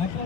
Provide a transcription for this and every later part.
Одной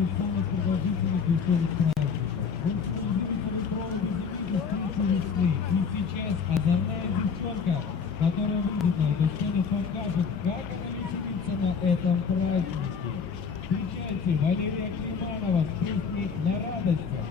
из самых продолжительных в истории праздника. И сейчас озорная девчонка, которая выйдет на эту сцену, покажет, как она веселится на этом празднике. Встречайте Валерия Климанова с песней «На радостях».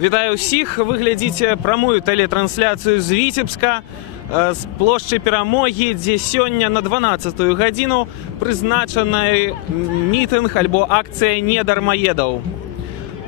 Вітаю всіх! Ви глядзіце прамую тэлетрансляцыю з Віцебска, з плошчы Перамогі, дзе сёння на 12-ю гадзіну прызначаны мітынг альбо акцыя недармаедаў.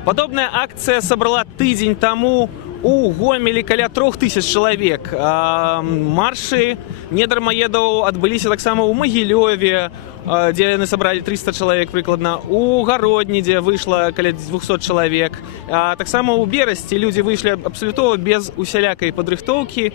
Падобная акцыя сабрала тыдзень таму у Гомелі каля 3000 чалавек. Маршы недармаедаў адбыліся таксама ў Магілёве, дзе яны сабралі 300 чалавек прыкладна, у Гародні, дзе выйшла каля 200 чалавек. Таксама ў Берасці людзі выйшлі абсалютова без усялякай падрыхтоўкі,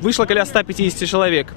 выйшла каля 150 чалавек.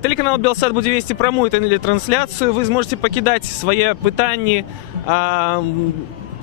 Тэлеканал Белсат будзе весці прамую тэлетрансляцыю, вы зможаце пакідаць свае пытанні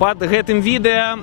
пад гэтым відэа.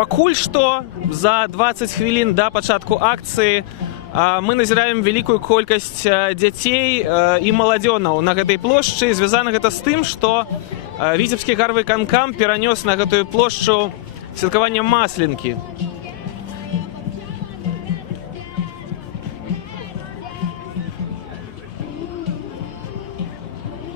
Пакуль што за 20 хвілін да пачатку акцыі мы назіраем вялікую колькасць дзяцей і маладзёнаў на гэтай плошчы. Звязана гэта з тым, што Віцебскі гарвыканкам перанёс на гэтую плошчу святкаванне масленкі.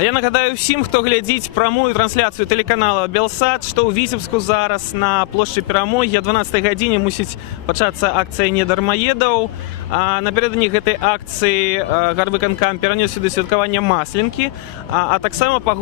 А я нагадаю всім, хто глядзіць прамую трансляцыю тэлеканала Белсат, што ў Віцебску зараз на плошчы Перамогі о 12 гадзіне мусіць пачацца акцыя недармаедаў. Напярэдадні гэтай акцыі гарвыканкам перанёс сюды святкавання масленкі, а таксама па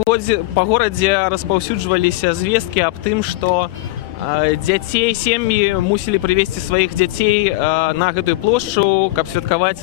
горадзе распаўсюджваліся звесткі аб тым, што дзяцей, сем'і мусілі прывезці сваіх дзяцей на гэтую плошчу, каб святкаваць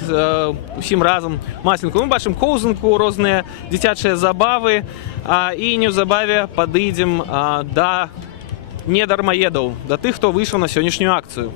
усім разам масленку. Мы бачым коўзанку, розныя дзіцячыя забавы, і неўзабаве падыдзем да недармаедаў, да тых, хто выйшаў на сённяшнюю акцыю.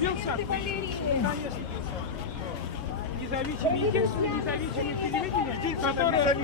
Белсат, конечно. Независимый, единственный независимый телевидение, которое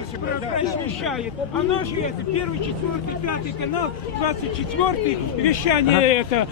просвещает. Оно же это первый, четвертый, пятый канал, 24-й, вещание это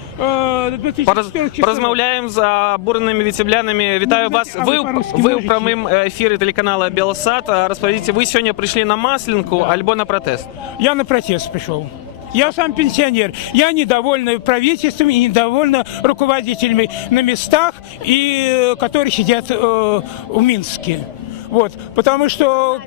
24 часов. Поразмаўляем з абуранымі віцеблянамі. Вітаю вас. Вы ў прамым эфіры тэлеканала Белсат. Распавядзіце, вы сёння прыйшлі на масленку альбо на пратэст? Я на протест пришел. Я сам пенсионер. Я недовольна правительством и недовольна руководителями на местах, и которые сидят в Минске. Вот, потому что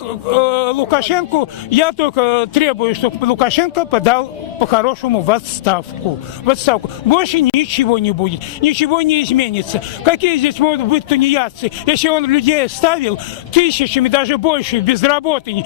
Лукашенко, я только требую, чтобы Лукашенко подал по-хорошему в отставку. В отставку. Больше ничего не будет, ничего не изменится. Какие здесь могут быть тунеядцы, если он людей ставил тысячами, даже больше, без работы.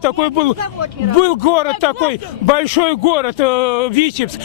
Такой был город такой, большой город, Витебск,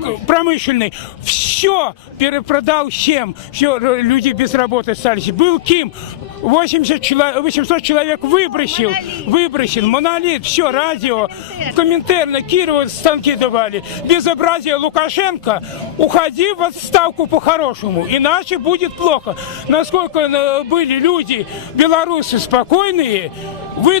промышленный. Все перепродал всем, все, люди без работы остались. Был Ким, 800 человек выбросил, монолит, все, радио, Коминтерна, Кирова станки давали. Безобразие Лукашенко, уходи в отставку по-хорошему, иначе будет плохо. Насколько были люди, белорусы, спокойные, вы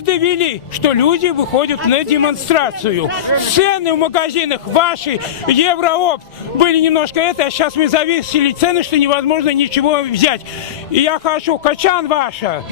довели, что люди выходят на демонстрацию. Цены в магазинах ваши, Евроопт, были немножко это, а сейчас мы завысили цены, что невозможно ничего взять. И я хочу, Качан ваша,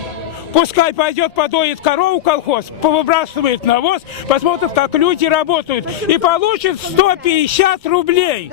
Пускай пойдет, подоит корову колхоз, повыбрасывает навоз, посмотрит, как люди работают. И получит 150 рублей.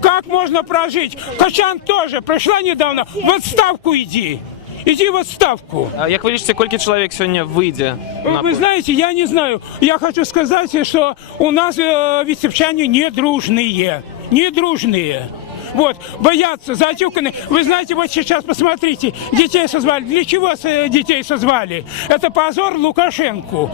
Как можно прожить? Качан тоже пришла недавно. В отставку иди. Иди в отставку. А як ви лічите, скільки чоловік сьогодні вийде? Вы знаете, я не знаю. Я хочу сказать, что у нас витебчане не дружные. Не дружные. Вот, боятся, затюканы. Вы знаете, вот сейчас посмотрите, детей созвали. Для чего детей созвали? Это позор Лукашенку,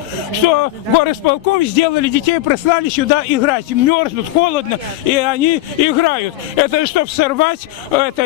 что горисполком сделали детей, прислали сюда играть. Мерзнут, холодно, и они играют. Это чтобы сорвать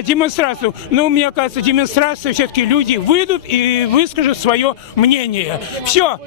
демонстрацию. Но мне кажется, демонстрация все-таки люди выйдут и выскажут свое мнение. Все,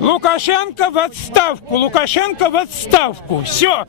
Лукашенко в отставку, Лукашенко в отставку. Все,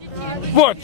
вот.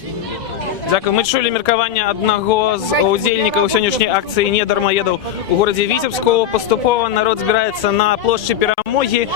Дякую. Ми чули меркаванне одного з удзельнікаў сённяшняй акцыі недармаедаў у горадзе Віцебску. Паступова народ збіраецца на плошчы Перамогі,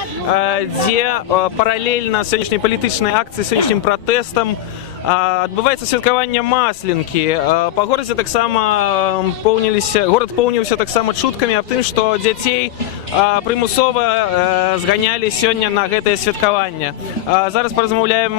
дзе паралельна сённяшняй палітычнай акцыі, сённяшнім пратэстам адбываецца святкаванне масленкі. Па горадзе таксама горад поўніўся таксама чуткамі аб тым, што дзяцей прымусова зганялі сёння на гэтае святкаванне. Зараз паразмаўляем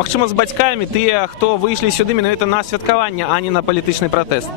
магчыма з бацькамі, тыя, хто выйшлі сюды менавіта на святкаванне, а не на палітычны пратэст.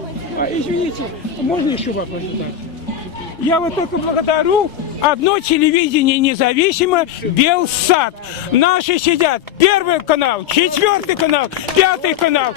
Извините, можно еще вопрос задать? Я вот только благодарю одно телевидение независимое, Белсат. Наши сидят. 1 канал, 4 канал, 5 канал,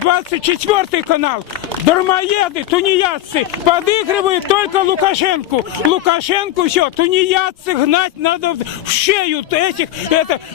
24 канал. Дармоеды, тунеядцы подыгрывают только Лукашенку. Лукашенку все, тунеядцы гнать надо в шею этих.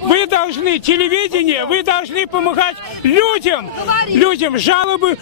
Вы должны, телевидение, вы должны помогать людям. Людям жалобы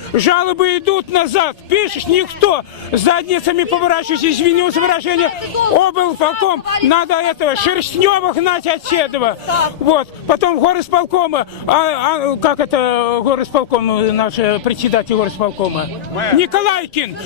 идут назад. Пишешь, никто. Задницами поворачиваясь, извинюсь за выражение, облполком, надо этого Шерстнева гнать от Седова. Вот. Потом горисполкома, как это горисполком, наш председатель горисполкома? Николайкин,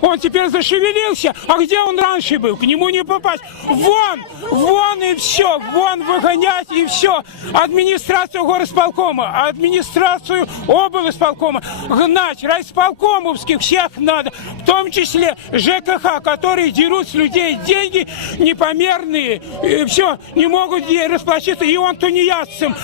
он теперь зашевелился, а где он раньше был? К нему не попасть. Вон и все, вон выгонять и все. Администрацию горисполкома, администрацию облисполкома гнать, райисполкомовских всех надо, в том числе ЖКХ, которые дерут с людей деньги непомерные, все, не могут расплатиться, и он тунеядцем.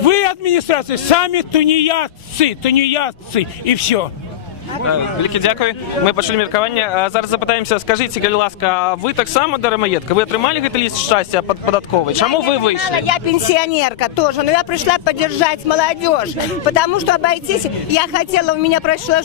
Вы, администрация, сами тунеядцы, и все. Вялікі дзякуй. Мы пачулі меркаванне. Зараз запытаемся, скажите, калі ласка, вы таксама дармаедка? Вы атрымалі гэты ліст шчасця падатковый? Чаму вы вышли? Я пенсионерка тоже, но я пришла поддержать молодежь, потому что обойтись, я хотела, у меня прошло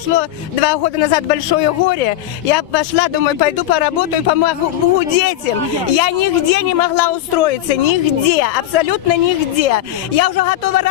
2 года назад большое горе, я пошла, думаю, пойду поработаю, помогу детям. Я нигде не могла устроиться, нигде, абсолютно нигде. Я уже готова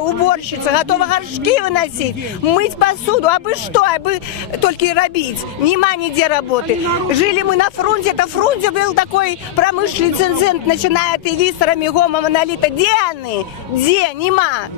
уборщица, готова горшки выносить, мыть посуду, а бы что, бы только и робить. Нема нигде работы. Жили мы на фронте. Это фронте был такой промышленный центр, начиная от Ивистерами, Гома, Монолита. Где они? Где? Нема.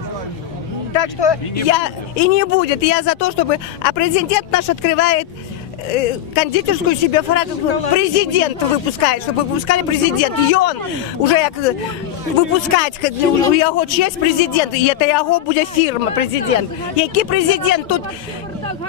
Так что я и не будет. Я за то, чтобы... А президент наш открывает кондитерскую себе президент выпускает, чтобы выпускали президент. И он уже выпускать у его честь президент. И это его будет фирма президент. Який президент? Тут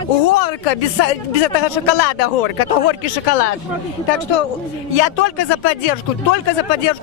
горка, без этого шоколада горка, то горький шоколад. Так что я только за поддержку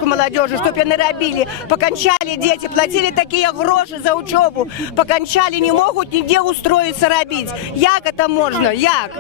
молодежи, чтобы они робили, покончали дети, платили такие гроши за учебу, покончали, не могут нигде устроиться робить. Як это можно? Як?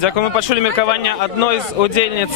Дякую, ми почули меркаванне одной з удзельніц.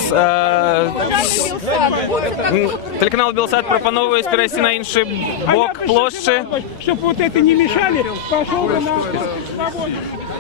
Телеканал Белсат прапановує перайсці на іншы бок плошчы. Чтобы вот это не мешали, пошел бы на...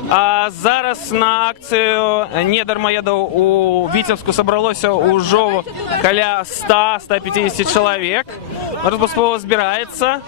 А зараз на акцыю недармаедаў у Віцебску сабралося ўжо каля 100-150 чалавек. Народ паступова збіраецца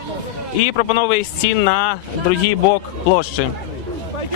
і прапановвае ісці на другі бок плошчы,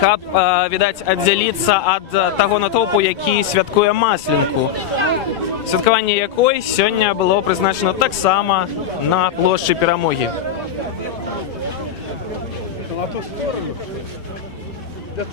каб, відаць, аддзяліцца ад таго натоўпу, які святкуе масленку, святкаванне якой сёння было прызначана таксама на плошчы Перамогі.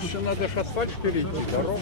Еще надо же асфальт пилить, дорогу.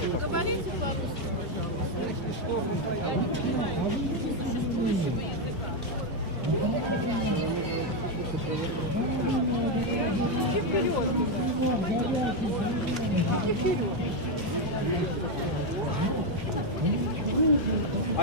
Вперед.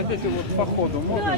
А здесь вот по ходу можно?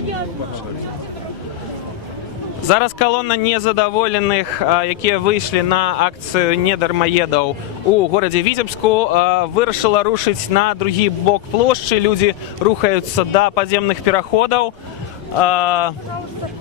Зараз колонна незадаволеных, якія выйшлі на акцыю недармаедаў у горадзе Віцебску, вырашыла рушыць на другі бок плошчы. Людзі рухаюцца да падземных пераходаў.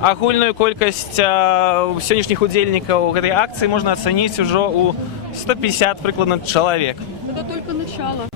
Агульную колькасць сённяшніх удзельнікаў гэтай акцыі можна ацаніць ужо ў 150 прыкладна чалавек. Это только начало.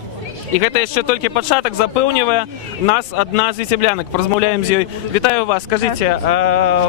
І гэта яшчэ толькі пачатак, запэўнівае нас адна з віцеблянак. Паразмаўляем з ёй. Вітаю вас. Скажите,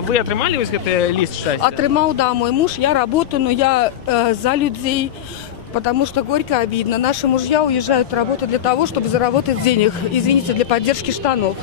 вы атрымалі вось гэты ліст шчасця? Отрымал, да, мой муж. Я работаю, но я за людей, потому что горько обидно. Наши мужья уезжают работать для того, чтобы заработать денег, извините, для поддержки штанов.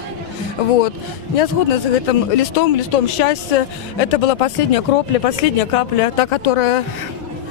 Вот. Я сгодна с этим листом счастья. Это была последняя кропля, последняя капля, та, которая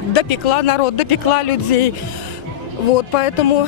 допекла народ, допекла людей. Вот, поэтому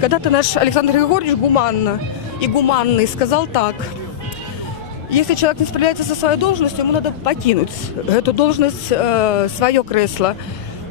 когда-то наш Александр Григорьевич гуманный сказал так: если человек не справляется со своей должностью, ему надо покинуть эту должность, свое кресло.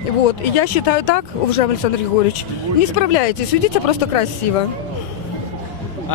Вот, и я считаю так, уважаемый Александр Григорьевич, не справляетесь, уйдите просто красиво.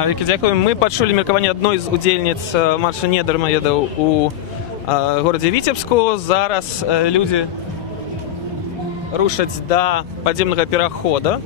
Вікі, дякую. Мы пачулі меркаванне адной з удзельніц марша недармаедаў у горадзе Віцебску. Зараз людзі рушаць да падземнага перахода.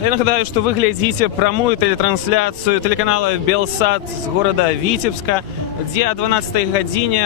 Я нагадаю, што вы глядзіце прамую тэлетрансляцыю тэлеканала Белсат з горада Віцебска, дзе о 12 гадзіне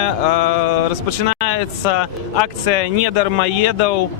распачынаецца акцыя недармаедаў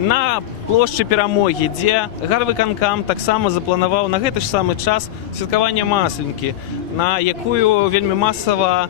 на плошчы Перамогі, дзе гарвыканкам таксама запланаваў на гэты ж самы час святкавання масленкі, на якую вельмі масава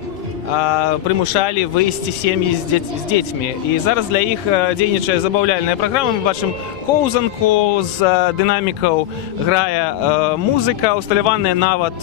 прымушалі выйсці сем'і з дзецьмі. І зараз для іх дзейнічае забаўляльная праграма. Мы бачым коўзанку з дынамікаў, грае музыка, усталяваныя нават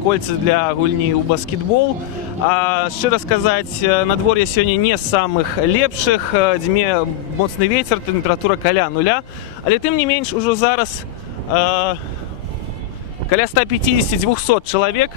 кольцы для гульні ў баскетбол. Шчыра сказаць, надвор'е сёння не з самых лепшых, дзьме моцны вецер, тэмпература каля нуля, але тым не менш ужо зараз каля 150-200 чалавек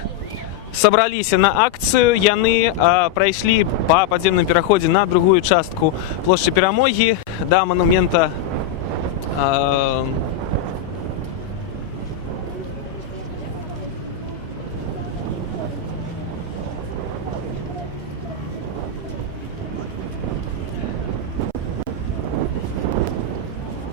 сабраліся на акцыю. Яны прайшлі па падземным пераходзе на другую частку плошчы Перамогі да манумента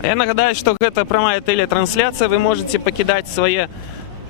Я нагадаю, што гэта прамая тэлетрансляцыя. Вы можете пакідаць свае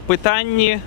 пытанні.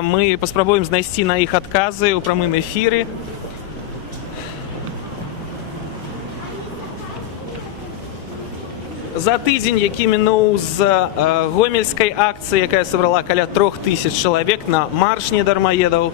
Мы паспрабуем знайсці на іх адказы ў прамым эфіры. За тыдзень, які мінуў з гомельскай акцыі, якая сабрала каля 3000 чалавек на марш недармаедаў,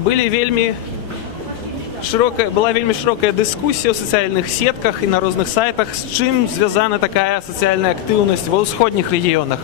былі вельмі была вельмі широкая дыскусія ў сацыяльных сетках і на розных сайтах, з чым звязана такая сацыяльная актыўнасць ва ўсходніх рэгіёнах.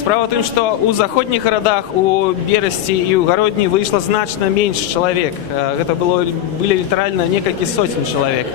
Справа в тым, што ў заходніх гарадах, у Берасці і ў Гародні выйшла значна менш чалавек. Гэта былі літаральна некалькі соцень чалавек.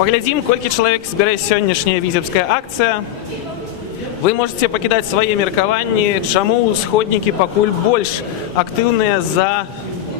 Паглядзім, колькі чалавек збярэ сённяшняя віцебская акцыя. Вы можете пакідаць свае меркаванні, чаму ўсходнікі пакуль больш актыўныя за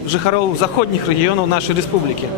жыхароў заходніх рэгіёнаў нашай рэспублікі.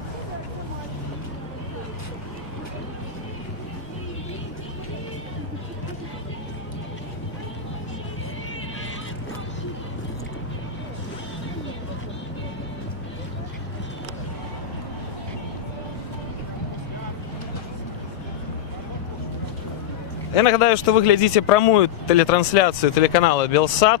Я нагадаю, што вы глядзіце прамую тэлетрансляцыю тэлеканала Белсат.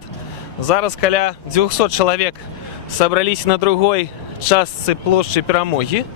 Зараз каля 200 чалавек сабраліся на другой частцы плошчы Перамогі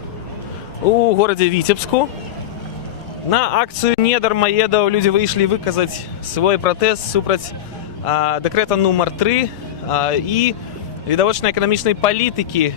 у горадзе Віцебску. На акцыю недармаедаў людзі выйшлі выказаць свой пратэст супраць дэкрэта нумар 3 і відавочнай эканамічнай палітыкі,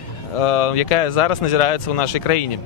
якая зараз назіраецца ў нашай краіне.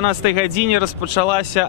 12 гадзіне распачалася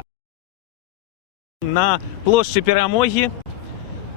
на плошчы Перамогі.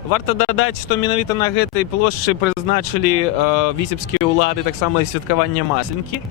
Варта дадаць, што менавіта на гэтай плошчы прызначылі віцебскія ўлады таксама і святкаванне Масленкі.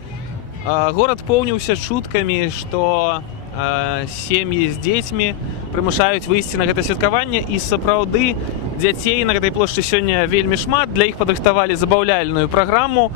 Горад поўніўся чуткамі, што сем'і з дзецьмі прымушаюць выйсці на гэта святкаванне, і сапраўды дзяцей на гэтай плошчы сёння вельмі шмат. Для іх падрыхтавалі забаўляльную праграму,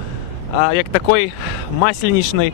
як такой масленічнай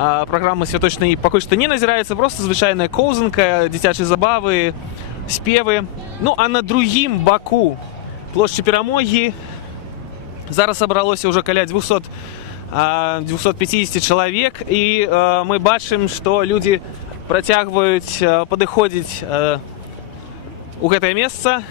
праграмы святочнай пакуль што не назіраецца, проста звычайная коўзанка, дзіцячыя забавы, спевы. Ну, а на другім баку плошчы Перамогі зараз сабралося ўжо каля 250 чалавек, і мы бачым, што людзі працягваюць падыходзіць у гэтае месца,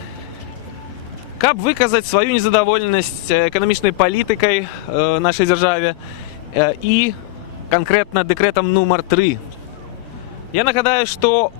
каб выказаць сваю незадаволенасць эканамічнай палітыкай нашай дзяржаве і канкрэтна дэкрэтам нумар 3. Я нагадаю, што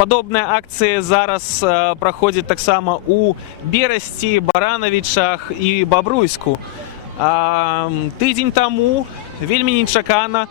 падобная акцыя зараз праходзіць таксама у Берасці, Баранавічах і Бабруйску. Тыдзень таму вельмі нечакана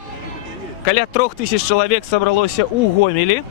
каля 3000 чалавек сабралося ў Гомелі,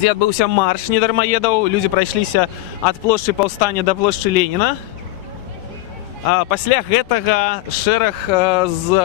дзе адбыўся марш недармаедаў. Людзі прайшліся ад плошчы Паўстання да плошчы Леніна. Пасля гэтага шэраг з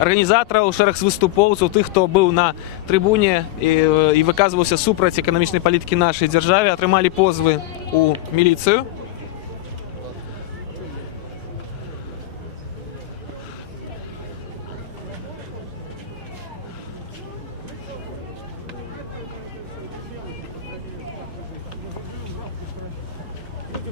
арганізатараў, шэраг з выступоўцаў, тых, хто быў на трыбуне і выказваўся супраць эканамічнай палітыкі нашай дзяржаве, атрымалі позвы ў міліцыю.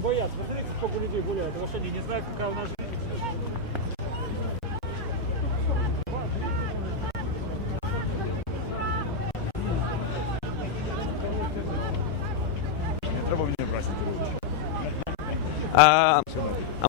Боятся, смотрите, сколько людей гуляют, потому что они не знают, какая у нас жизнь.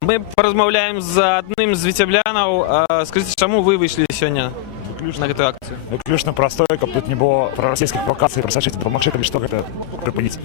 Мы паразмаўляем з адным з віцяблянаў. Скажыце, чаму вы выйшлі сёння на гэтую акцыю? Выключна простое, каб тут не было прарасійскіх правакацый, прасачыць, дапамагчы, калі што гэта прыпыніць.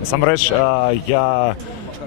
Насамрэч,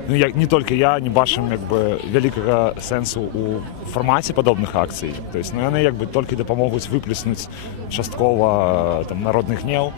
не толькі я не бачым вялікага сэнсу у фармаце падобных акцый. То есть, яны толькі дапамогуць выплеснуць часткова народны гнеў.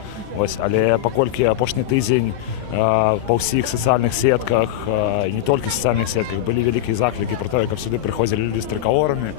Але паколькі апошні тыдзень па ўсіх сацыяльных сетках, і не толькі сацыяльных сетках, былі вялікія заклікі пра тое, каб сюды прыходзілі людзі з трыкалорамі.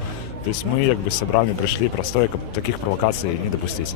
То есть мы з сябрамі прыйшлі простое, каб такіх правакацый не дапусціць.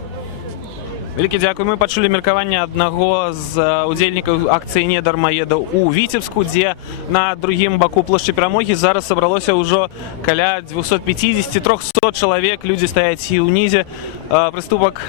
Вялікі дзякуй. Мы пачулі меркаванне аднаго з удзельнікаў акцыі недармаедаў у Віцебску, дзе на другім баку плошчы Перамогі зараз сабралося ўжо каля 250-300 чалавек. Людзі стаяць і ўнізе. Прыступак.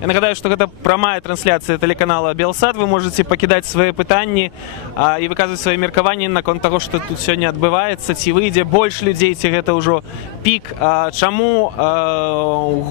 Я нагадаю, што гэта прамая трансляцыя тэлеканала Белсат. Вы можаце пакідаць свае пытанні і выказваць свае меркаванні наконт таго, што тут сёння адбываецца, ці выйдзе больш людзей, ці гэта ўжо пік. Чаму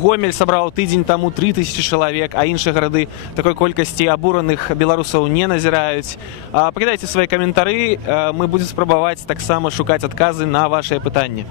Гомель сабраў тыдзень таму 3000 чалавек, а іншыя гарады такой колькасці абураных беларусаў не назіраюць? Пакідайце свае каментары, мы будзем спрабаваць таксама шукаць адказы на вашыя пытанні.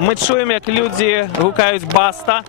Мы чуем, як людзі гукаюць «Баста».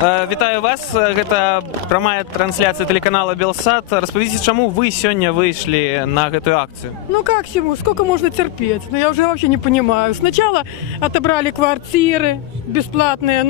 Вітаю вас. Гэта прамая трансляцыя телеканала Белсат. Распавядзіце, чаму вы сёння выйшлі на гэтую акцию? Ну как чему? Сколько можно терпеть? Ну я уже вообще не понимаю. Сначала отобрали квартиры бесплатные,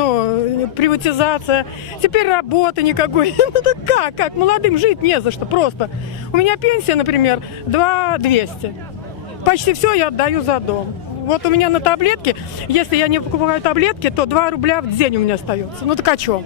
приватизация. Теперь работы никакой. Ну так как? Молодым жить не за что просто. У меня пенсия, например, 2200. Почти все я отдаю за дом. Вот у меня на таблетки, если я не покупаю таблетки, то 2 рубля в день у меня остается. Ну так о чем?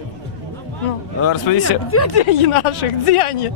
Распавядзіце. Где деньги наших? Где они?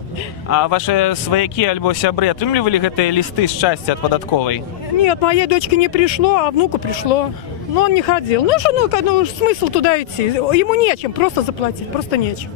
А ваши сваякі альбо сябры атрымлівалі гэтыя листы шчасця от податковой? Нет, моей дочке не пришло, а внуку пришло. Но он не ходил. Ну смысл туда идти? Ему нечем просто заплатить, просто нечем.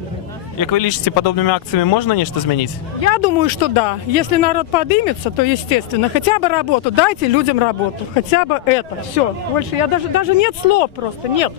Як вы лічыце, падобнымі акцыямі можна нешта змяніць? Я думаю, что да. Если народ подымется, то, естественно, хотя бы работу. Дайте людям работу. Хотя бы это. Все. Больше я даже нет слов просто. Нет.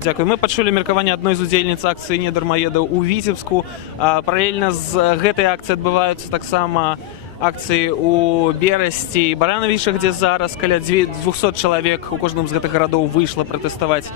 Дзякуй. Мы пачулі меркаванне адной з удзельніц акцыі недармаедаў у Віцебску. Паралельна з гэтай акцыяй адбываюцца таксама акцыі у Берасці і Баранавічах, дзе зараз каля 200 чалавек у кожным з гэтых гарадоў выйшла пратэставаць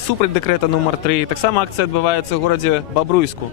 супраць дэкрэта нумар 3. Таксама акцыя адбываецца ў горадзе Бабруйску.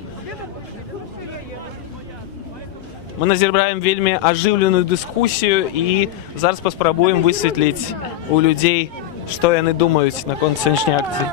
Мы назіраем вельмі ажыўленую дыскусію і зараз паспрабуем высветліць у людзей, што яны думаюць наконт сённяшняй акцыі.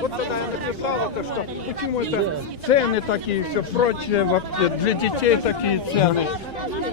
Вот тогда я написал это, что почему это цены такие, все прочее, вообще для детей такие цены,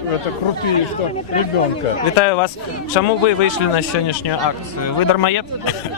это крутые, что ребенка. Вітаю вас. Чаму вы выйшлі на сённяшнюю акцыю? Вы дармаед?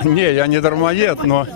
Не, я не дармоед, но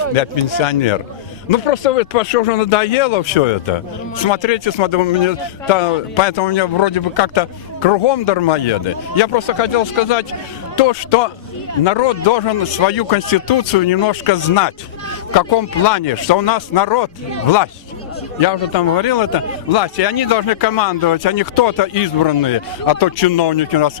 я пенсионер. Ну просто пошел уже надоело все это. Смотрите, поэтому у меня вроде бы как-то кругом дармоеды. Я просто хотел сказать то, что народ должен свою конституцию немножко знать. В каком плане, что у нас народ – власть. Я уже там говорил это, власть. И они должны командовать, а не кто-то избранные. А то чиновники у нас,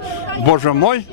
боже мой,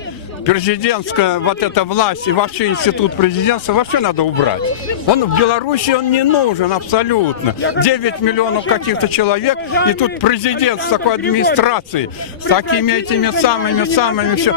президентская вот эта власть и вообще институт президентства вообще надо убрать. Он в Беларуси он не нужен абсолютно. 9 миллионов каких-то человек, и тут президент с такой администрацией, с такими этими самыми все.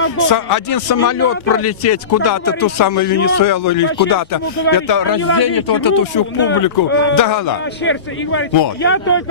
Один самолет пролететь куда-то, ту самую Венесуэлу или куда-то, это разденет вот эту всю публику догола. Вот.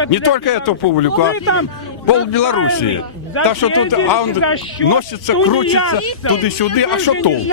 Не только эту публику, а пол Белоруссии. Так что тут он носится, крутится туда-сюда, а что толку?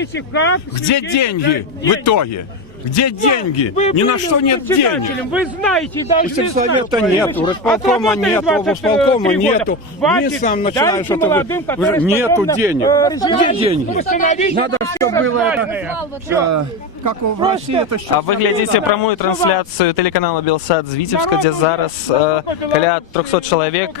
Где деньги в итоге? Где деньги? Ни на что нет денег. Вы знаете, должны Сельсовета нет, у располкома нет, облсполкома нету. Вы сам начинаешь это... Нету денег. Где деньги? Надо, чтобы было это... Как в России это сейчас... А вы глядзіце прамую трансляцыю тэлеканала Белсат з Віцебска, дзе зараз каля 300 чалавек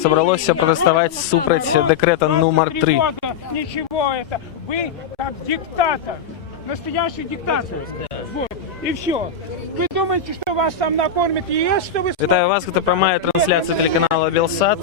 сабралося пратэставаць супраць дэкрэта нумар 3. Ничего это. Вы как диктатор. Настоящий диктатор. Вот. И все. Вы думаете, что вас там накормят ЕС, что вы... Вітаю вас, гэта прамая трансляцыя тэлеканала Белсат.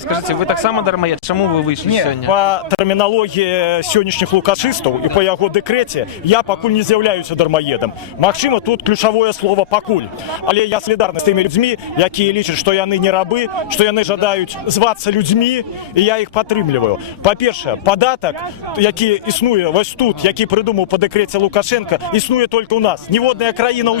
Скажите, вы таксама дармаед? Чаму вы выйшлі сёння? По тэрміналогіі сённяшніх лукашыстаў і по яго дэкрэце я пакуль не з'яўляюся дармаедам. Магчыма, тут ключавое слово «пакуль». Але я салідарны з тымі людзьмі, якія лічаць, што яны не рабы, што яны жадаюць звацца людзьмі, і я іх падтрымліваю. Па-першае, падатак, які існуе вось тут, які прыдумаў па дэкрэце Лукашенка, існуе толькі ў нас. Ніводная краіна ў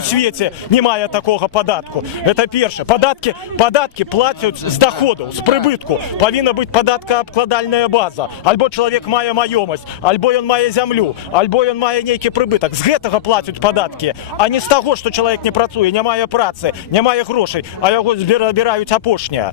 свеце не мае такога падатку. Это першае. Падаткі плацяць з доходу, з прыбытку. Павінна быць падаткаабкладальная база. Альбо чалавек мае маёмасць, альбо ён мае зямлю, альбо ён мае нейкі прыбытак. З гэтага плацяць падаткі, а не з таго, што чалавек не працуе, не мае працы, не мае грошай, а яго забіраюць апошняе.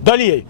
Далей,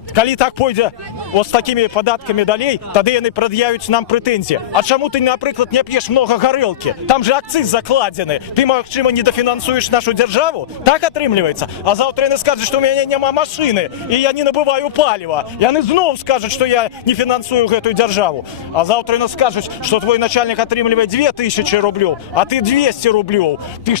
калі так пойдзе з такімі падаткамі далей, тады яны прад'явяць нам прэтэнзіі. А чаму ты, напрыклад, не п'еш много гарэлкі? Там же акцыз закладзены. Ты, магчыма, не дафінансуеш нашу дзяржаву? Так атрымліваецца. А заўтра яны скажуць, што ў мяне няма машыны, і я не набываю паліва. Яны зноў скажуць, што я не фінансую гэтую дзяржаву. А заўтра яны скажуць, што твой начальнік атрымлівае 2000 рублёў, а ты 200 рублёў. Ты ж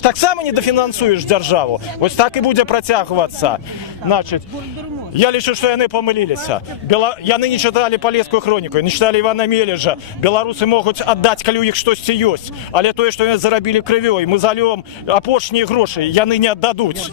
таксама не дафінансуеш дзяржаву. Вось так і будзе працягвацца. Значыць, я лічу, што яны памыліліся. Яны не чыталі палескую хроніку, не чыталі Івана Мележа. Беларусы могуць аддаць, калі ў іх штосьці ёсць. Але тое, што яны зарабілі крывёй, мы залём апошнія грошы, яны не аддадуць.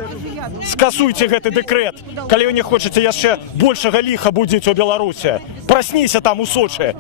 Скасуйце гэты дэкрэт, калі вы не хочаце яшчэ большага ліха будзіць у Беларусі. Прасніся там у Сочы.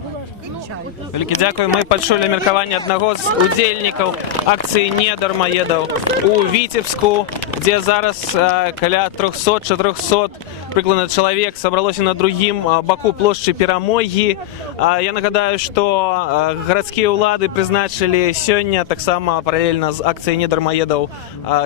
Вялікі дзякуй. Мы пачулі меркаванне аднаго з удзельнікаў акцыі недармаедаў у Віцебску, дзе зараз каля 300-400 прыкладна чалавек сабралося на другім баку плошчы Перамогі. Я нагадаю, што гарадскія ўлады прызначылі сёння таксама паралельна з акцыяй недармаедаў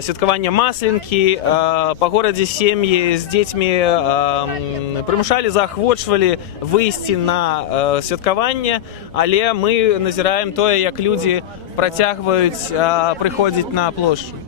святкаванне Масленкі. Па горадзе сем'і з дзецьмі прымушалі, заахвочвалі выйсці на святкаванне, але мы назіраем тое, як людзі працягваюць прыходзіць на плошчу.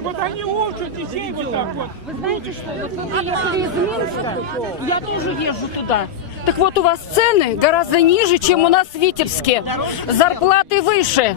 Вот они учат детей вот так вот. Вы знаете, что вот вы приехали из Минска, я тоже езжу туда. Так вот, у вас цены гораздо ниже, чем у нас в Витебске. Зарплаты выше.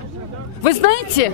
Вы знаете?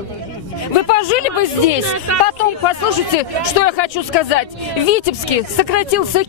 Вы пожили бы здесь, потом послушайте, что я хочу сказать. В Витебске закрылся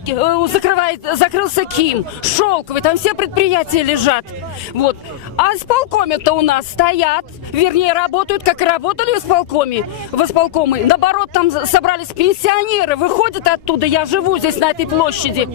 КИМ, Шелковый, там все предприятия лежат. Вот. А исполкоме-то у нас стоят, вернее, работают, как и работали в исполкоме. Наоборот, там собрались пенсионеры, выходят оттуда, я живу здесь, на этой площади.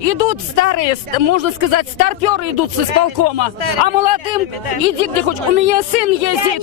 Идут старые, можно сказать, старперы идут с исполкома. А молодым иди где хочешь. У меня сын ездит.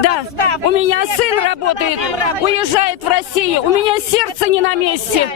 Да, у меня сын работает, уезжает в Россию. У меня сердце не на месте.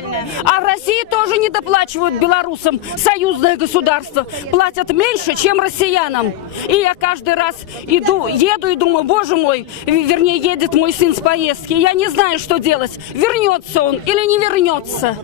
А в России тоже не доплачивают белорусам. Союзное государство. Платят меньше, чем россиянам. И я каждый раз еду и думаю, боже мой, вернее, едет мой сын с поездки. Я не знаю, что делать. Вернется он или не вернется.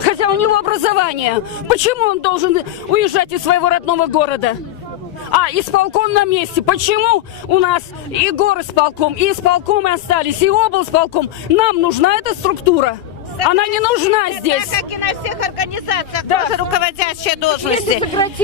Хотя у него образование. Почему он должен уезжать из своего родного города? А исполком на месте. Почему у нас и горисполком, и исполкомы остались, и облсполком? Нам нужна эта структура. Она не нужна здесь. Как и на всех организациях, тоже руководящие должности.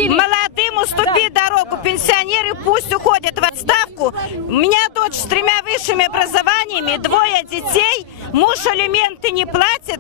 Молодым уступи дорогу, пенсионеры пусть уходят в отставку. У меня дочь с 3 высшими образованиями, 2 детей, муж алименты не платит.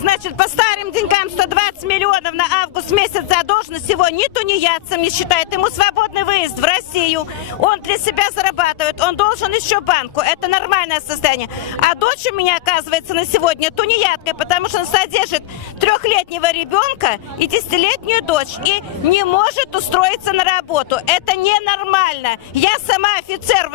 Значит, по старым деньгам 120 миллионов на август месяц задолженность, его ни тунеядцем не считает. Ему свободный выезд в Россию. Он для себя зарабатывает, он должен еще банку. Это нормальное состояние. А дочь у меня, оказывается, на сегодня тунеядкой, потому что она содержит 3-летнего ребенка и 10-летнюю дочь и не может устроиться на работу. Это ненормально. Я сама офицер в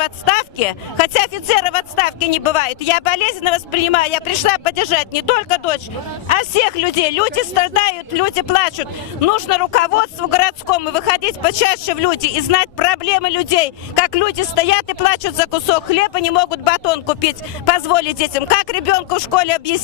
отставке, хотя офицеры в отставке не бывают. Я болезненно воспринимаю, я пришла поддержать не только дочь, а всех людей. Люди страдают, люди плачут. Нужно руководству городскому выходить почаще в люди и знать проблемы людей. Как люди стоят и плачут за кусок хлеба, не могут батон купить, позволить детям. Как ребенку в школе объяснить,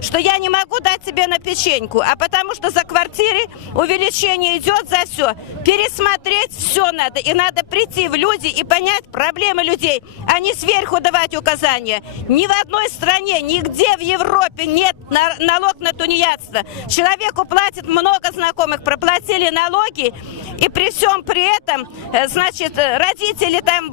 что я не могу дать тебе на печеньку, а потому что за квартиры увеличение идет, за все. Пересмотреть все надо. И надо прийти в люди и понять проблемы людей, а не сверху давать указания. Ни в одной стране, нигде в Европе нет налог на тунеядство. Человеку платит много знакомых, проплатили налоги, и при всем при этом, значит, родители, там,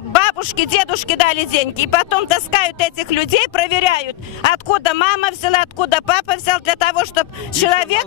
бабушки, дедушки дали деньги, и потом таскают этих людей, проверяют, откуда мама взяла, откуда папа взял, для того, чтобы человек...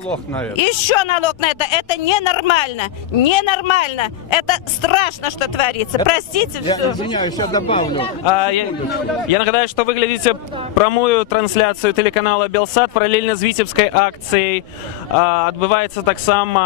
Еще налог на это. Это ненормально. Ненормально. Это страшно, что творится. Простите, все. Извиняюсь, я добавлю. Я нагадаю, что вы глядите прямую трансляцию телеканала Белсат параллельно з Витебской акцией. Отбывается так само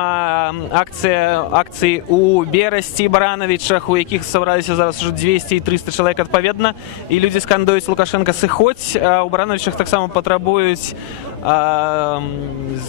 акции у Берасті і Барановичах, у яких собралися зараз уже 200 і 300 чоловік відповідно. І люди скандують Лукашенка «Сиходь». У Барановичах так само потребують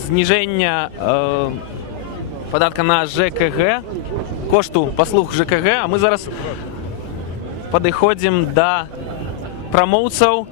зниження податка на ЖКГ, кошту послуг ЖКГ. А ми зараз підходимо до промоўцаў.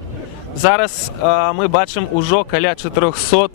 Зараз мы бачым ужо каля 400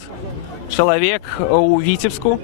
чалавек у Витебску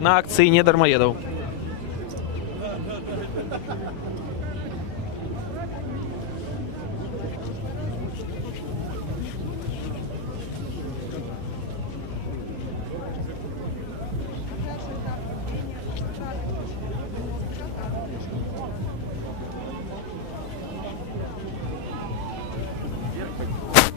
на акцыі недармаедаў.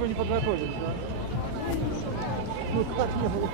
Вы не подготовились, да? Ну как не было?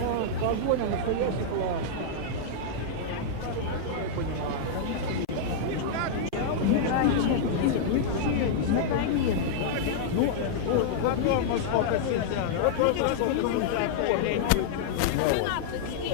Ну, погоня настоящий класс.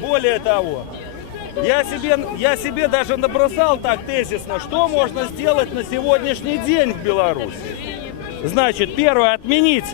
Более того, я себе даже набросал так тезисно, что можно сделать на сегодняшний день в Беларуси. Значит, первое, отменить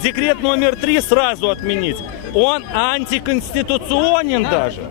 декрет номер 3, сразу отменить. Он антиконституционен даже.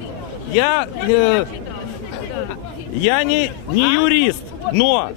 Я не юрист, но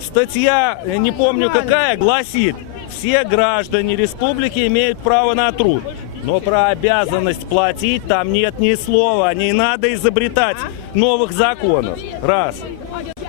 статья, не помню какая, гласит: все граждане республики имеют право на труд. Но про обязанность платить там нет ни слова. Не надо изобретать новых законов. Раз.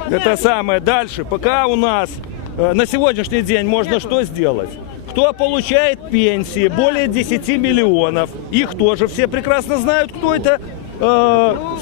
Это самое. Дальше. Пока у нас на сегодняшний день можно что сделать? Кто получает пенсии более 10 миллионов, их тоже все прекрасно знают, кто это,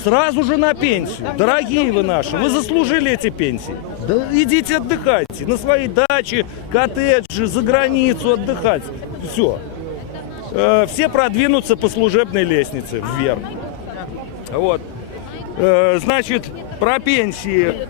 сразу же на пенсию. Дорогие вы наши, вы заслужили эти пенсии. Да идите отдыхайте на свои дачи, коттеджи, за границу отдыхать. Все. Все продвинутся по служебной лестнице вверх. Вот. Значит, про пенсии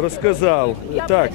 рассказал. Так.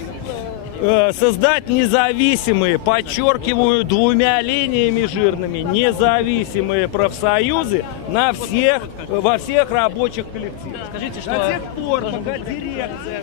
Создать независимые, подчеркиваю, двумя линиями жирными, независимые профсоюзы во всех рабочих коллективах. Скажите, что... До тех пор, пока дирекция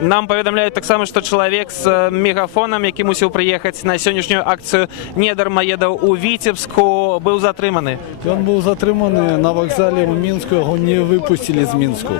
нам поведомляют так само, что человек с мегафоном, який мусив приехать на сьогоднішню акцію недармоедов у Витебску, был затриманий. Он был затриманий на вокзале у Мінську, его не выпустили из Мінску.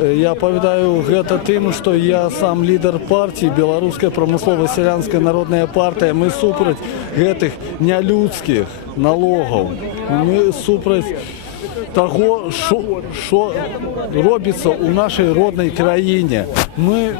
Я повідаю гэта тым, что я сам лидер партии, Белорусская промыслово-селянская народная партия. Мы супраць гэтых нялюдских налогов. Мы супраць того, что робится у нашей родной краине. Мы,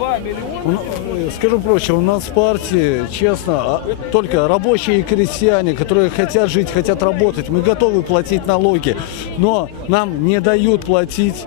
скажу проще, у нас в партии, честно, только рабочие и крестьяне, которые хотят жить, хотят работать. Мы готовы платить налоги, но нам не дают платить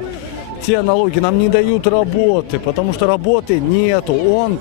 те налоги, нам не дают работы, потому что работы нету. Он,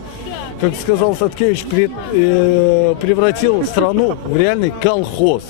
как сказал Садкевич, превратил страну в реальный колхоз.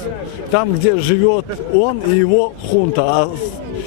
Там, где живет он и его хунта, а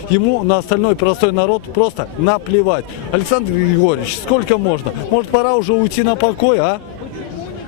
ему на остальной простой народ просто наплевать. Александр Григорьевич, сколько можно? Может, пора уже уйти на покой, а?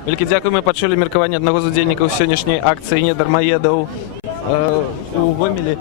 Вялікі дзякуй, мы пачулі меркаванне аднаго з удзельнікаў сённяшняй акцыі недармаедаў у Гомелі.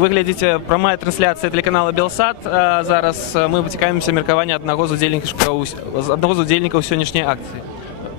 Вы глядите прямая трансляция телеканала Белсат. Зараз мы вытекаемся меркавання аднаго з удзельнікаў сённяшняй акцыі.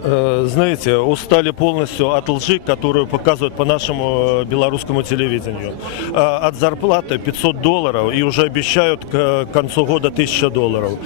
Знаете, устали полностью от лжи, которую показывают по нашему белорусскому телевидению. От зарплаты $500 и уже обещают к концу года $1000.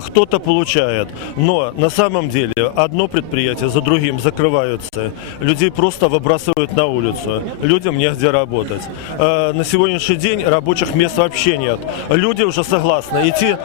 Кто-то получает, но на самом деле одно предприятие за другим закрываются. Людей просто выбрасывают на улицу. Людям негде работать. На сегодняшний день рабочих мест вообще нет. Люди уже согласны идти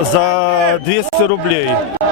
за 200 рублей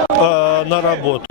на работу.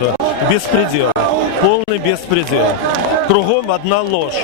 Беспредел. Полный беспредел. Кругом одна ложь.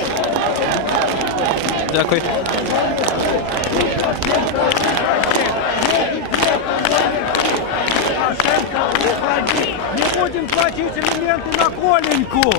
Дякую. Не будем платить элементы на Коленьку!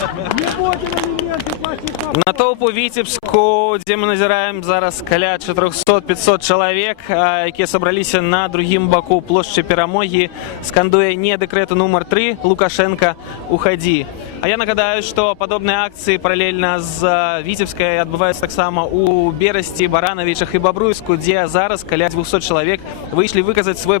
Не будем элементы платить на... Натоўп у Віцебску, дзе мы назіраем зараз каля 400-500 чалавек, якія сабраліся на другім баку плошчы Перамогі, скандуе не дэкрэту нумар 3 «Лукашенко, уходи». А я нагадаю, што падобныя акцыі паралельна з Віцебскай адбываюцца таксама у Берасці, Баранавічах і Бабруйску, дзе зараз каля 200 чалавек выйшлі выказаць свой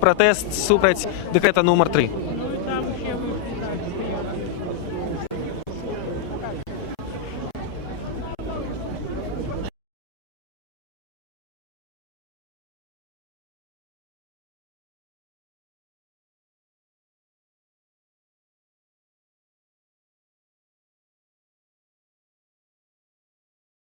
пратэст супраць дэкрэта нумар 3.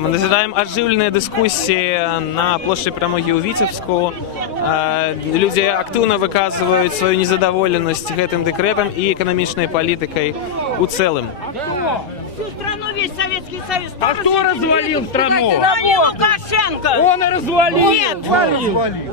Мы назираем оживленные дискуссии на площади Перамогі у Витебску. Люди активно выказывают свою незадоволенность этим декретом и экономичной политикой у целом. Всю страну, весь Советский Союз. А кто развалил страну? Лукашенко. Он и развалил. Нет.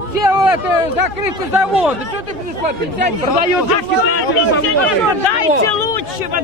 Все это закрыты заводы. Что ты пришла? Продает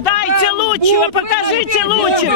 Дайте лучшего, покажите лучшего.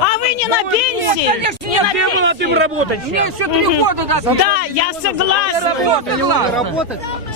А вы не на пенсии? Не на пенсии. Ты работать. Мне еще 3 года надо. Да, я согласна.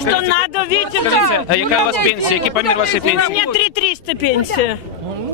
Что надо видеть. Скажите, а какая у вас пенсия? Какой помер вашей У пенсии? меня 3300 пенсия.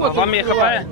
А вам ее хапает?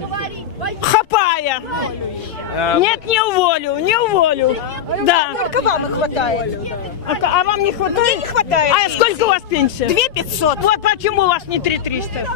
Хапає. Какая? Нет, не уволю, не уволю. Да. Только вам и хватает. А вам не хватает? Мне не хватает. А сколько у вас пенсия? 2500. Вот почему у вас не 3300?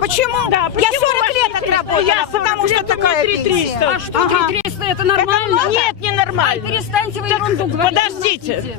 Почему? Да, Я почему 40 у вас лет не отработала, 300? Я 40 потому что лет, такая мне 3300. пенсия. А что, 3300 это нормально? Нет, не нормально. Ай, перестаньте вы ерунду говорить. Подождите.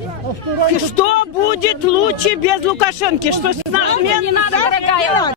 Что будет лучше без Лукашенко? Что с нами? Не надо, дорогая.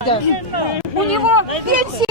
У него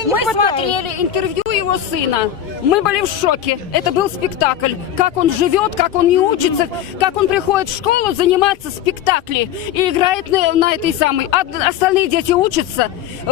мы смотрели интервью его сына. Мы были в шоке. Это был спектакль. Как он живет, как он не учится, как он приходит в школу заниматься спектаклем и играет на этой самой. А остальные дети учатся.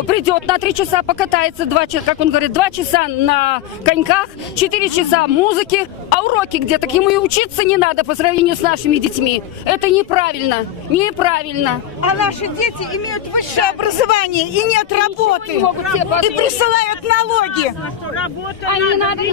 Придет на 3 часа покатается, 2 часа, как он говорит, 2 часа на коньках, 4 часа музыки, а уроки где? Так ему и учиться не надо по сравнению с нашими детьми. Это неправильно. Неправильно. А наши дети имеют высшее образование и нет работы. И присылают налоги.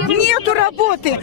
Нету работы.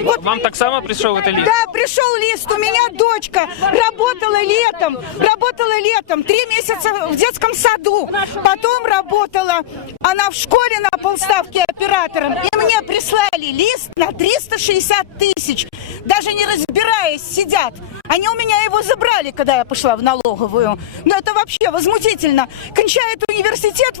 Вот, Вам так само пришел этот лист? да, пришел лист. У меня дочка работала летом 3 месяца в детском саду. Потом работала она в школе на полставки оператором. И мне прислали лист на 360 тысяч. Даже не разбираясь, сидят. Они у меня его забрали, когда я пошла в налоговую. Но это вообще возмутительно. Кончает университет в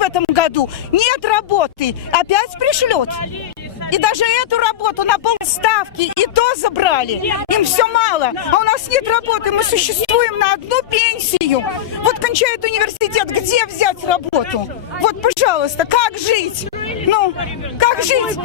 этом году, нет работы, опять пришлют. И даже эту работу на полставки и то забрали. Им все мало. А у нас нет работы, мы существуем на одну пенсию. Вот кончает университет, где взять работу? Вот, пожалуйста, как жить? Ну, как жить?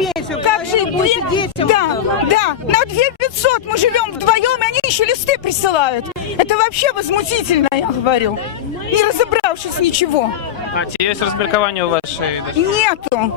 Как жить? Да, на 2500 мы живем вдвоем, и они еще листы присылают. Это вообще возмутительно, я говорю. Не разобравшись ничего. А есть размеркование у вашей дочери?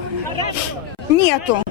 Нету.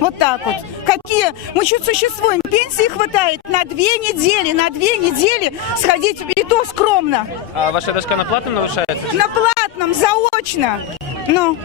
Вот так вот. Какие? Мы чуть существуем. Пенсии хватает на 2 недели. На 2 недели сходить, и то скромно. А ваша дочка на платном навышается? На платном, заочно. Ну.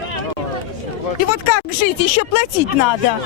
І от як жити, ще платити треба.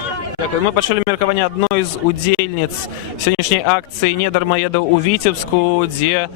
Ми почули меркаванне одной з удзельніц сённяшняй акцыі недармаедаў у Віцебску, дзе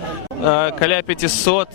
каля 500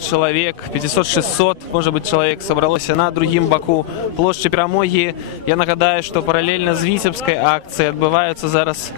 чалавек, 500-600, можа быць, чалавек сабралося на другім баку плошчы Перамогі. Я нагадаю, што паралельна з віцебскай акцыяй адбываюцца зараз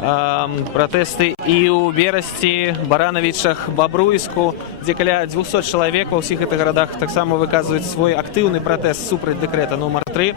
пратэсты і ў Берасці, Баранавічах, Бабруйску, дзе каля 200 чалавек ва ўсіх гэтых гарадах таксама выказваюць свой актыўны пратэст супраць дэкрэта нумар 3.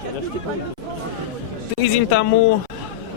Тыдзень таму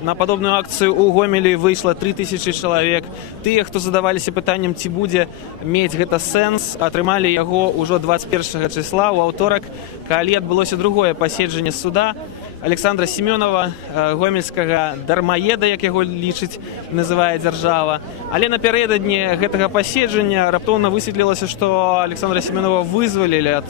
на падобную акцыю ў Гомелі выйшла 3000 чалавек. Тыя, хто задаваліся пытаннем, ці будзе мець гэта сэнс, атрымалі яго ўжо 21 числа ў аўторак, калі адбылося другое паседжанне суда Александра Семёнова, гомельскага дармаеда, як яго лічыць, называе дзяржава. Але напярэдадні гэтага паседжання раптоўна высветлілася, што Александра Семёнова вызвалілі ад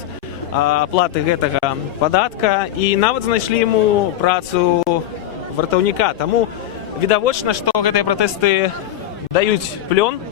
аплаты гэтага падатка і нават знайшлі яму працу вартаўніка. Таму відавочна, што гэтыя пратэсты даюць плён,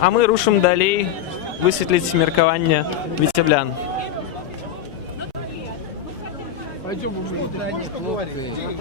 а мы рушым далей высветліць меркаванне віцеблян.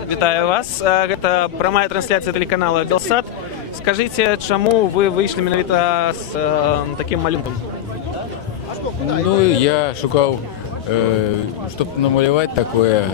Вітаю вас. Гэта прамая трансляцыя тэлеканала Белсат. Скажыце, чаму вы выйшлі менавіта з такім малюнкам? Ну, я шукаў, чтобы намаляваць такое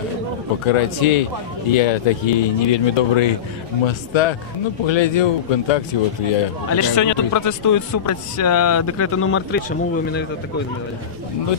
покаратей. Я такі не вельмі добрый мастак. Ну, поглядзеў ВКонтакте, вот я... Але ж сёння тут пратэстуюць супраць дэкрэта нумар 3. Чаму вы менавіта такое намалявалі? Ну,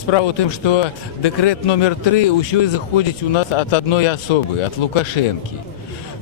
справа ў тым, што дэкрэт номер 3 ўсё заходзіць у нас ад адной асобы, ад Лукашэнкі.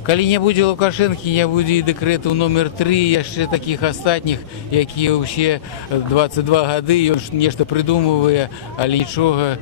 Калі не будзе Лукашэнкі, не будзе і дэкрэту номер 3, яшчэ такіх астатніх, якія ўсе 22 гады, ён нешта прыдумвае, але нічога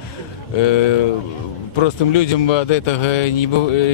простым людзям ад гэтага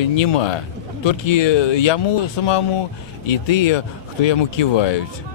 няма. Толькі яму самому і тыя, хто яму ківаюць.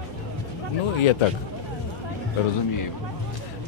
Ну, я так разумею.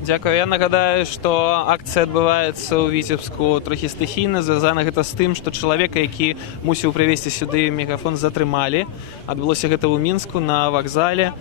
Дзякую. Я нагадаю, што акцыя адбываецца ў Віцебску трохі стыхійна. Звязана гэта з тым, што чалавека, які мусіў прывезці сюды мегафон, затрымалі. Адбылося гэта ў Мінску на вакзале.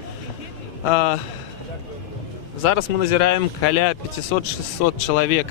Зараз мы назіраем каля 500-600 чалавек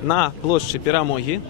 на плошчы Перамогі.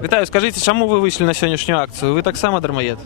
Витаю, скажите, чему вы вышли на сегодняшнюю акцию? Вы так само дармоед?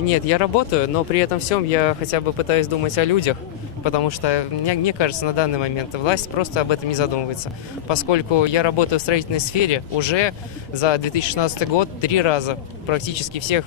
Нет, я работаю, но при этом всем я хотя бы пытаюсь думать о людях. потому что, мне кажется, на данный момент власть просто об этом не задумывается, поскольку я работаю в строительной сфере уже за 2016 год 3 раза. Практически всех,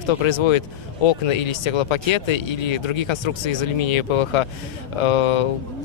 кто производит окна или стеклопакеты, или другие конструкции из алюминия и ПВХ,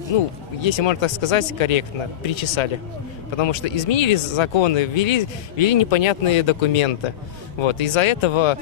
ну, если можно так сказать, корректно, причесали. Потому что изменили законы, ввели непонятные документы. Вот. Из-за этого,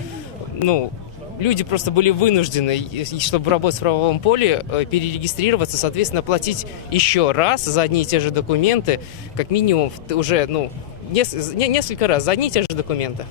ну, люди просто были вынуждены, чтобы работать в правовом поле, перерегистрироваться, соответственно, платить еще раз за одни и те же документы, как минимум уже, ну, несколько раз за одни и те же документы.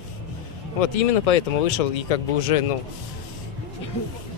Вот, именно поэтому вышел и как бы уже, ну,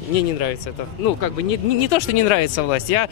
мне не нравится это. Ну, как бы не то, что не нравится власть. Я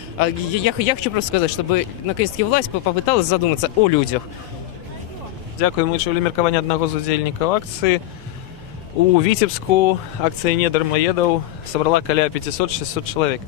хочу просто сказать, чтобы наконец-таки власть попыталась задуматься о людях. Дякую. Ми чули міркування одного з удзельнікаў акцыі. У Віцебску акцыя недармаедаў сабрала каля 500-600 чалавек.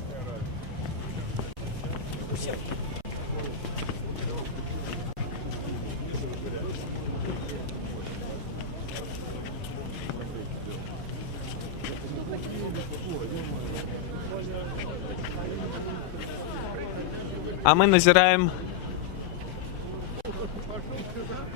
А мы назіраем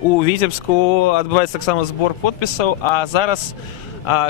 у Віцебску адбываецца таксама збор подпісаў, а зараз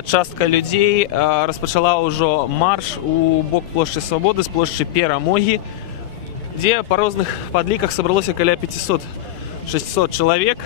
частка людзей распачала ўжо марш у бок плошчы Свабоды з плошчы Перамогі, дзе па розных падліках сабралося каля 500-600 чалавек.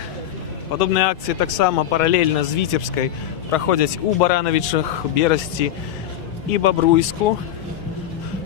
Падобныя акцыі таксама паралельна з Віцебскай праходзяць у Баранавічах, Берасці і Бабруйску.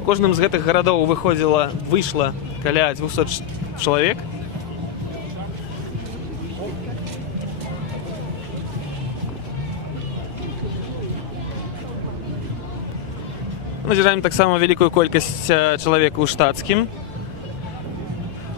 Кожным з гэтых гарадоў выйшла каля 200 чалавек. Назіраем таксама вялікую колькасць чалавек у штатскім.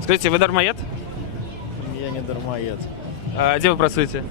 Скажите, вы дармоед? Я не дармоед. А где вы працуете?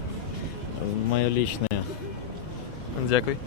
Мое личное. Дякую.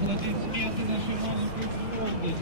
Аплодисменты нашей маленькой скромности.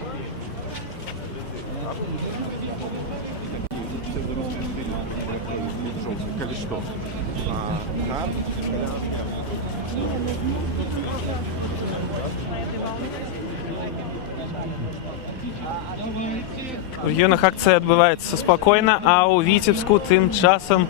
У рэгіёнах акцыя адбываецца спакойна, а ў Віцебску тым часам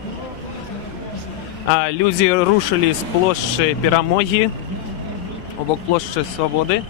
людзі рушылі з плошчы Перамогі у бок плошчы Свабоды.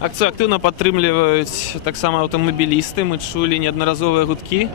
Акцыю актыўна падтрымліваюць таксама аўтамабілісты, мы чулі неаднаразовыя гудкі.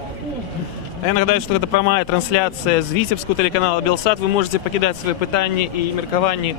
Я нагадаю, што гэта прамая трансляцыя з Віцебску тэлеканала Белсат. Вы можете пакідаць свае пытанні і меркаванні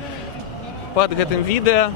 пад гэтым відэа.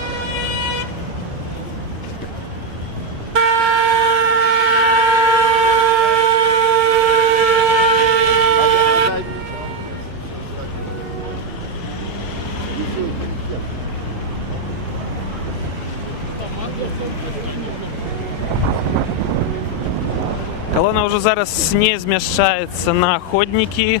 Колона уже зараз не змяшчаецца на ходнікі.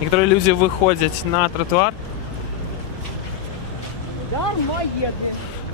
Некаторыя людзі выходзяць на тротуар.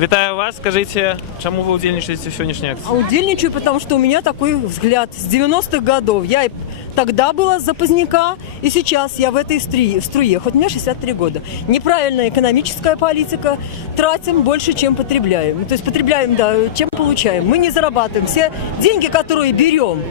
Вітаю вас. Скажите, чему вы удельничаете в сегодняшней акции? Удельничаю, потому что у меня такой взгляд. С 90-х годов я и тогда была за поздняка, и сейчас я в этой струе. Хоть мне 63 года. Неправильная экономическая политика. Тратим больше, чем потребляем. То есть потребляем, да, чем получаем. Мы не зарабатываем. Все деньги, которые берем,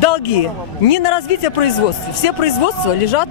долги, не на развитие производства. Все производства лежат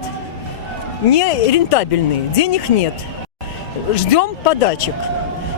нерентабельные. Денег нет. Ждем подачек.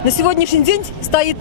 На сегодняшний день стоит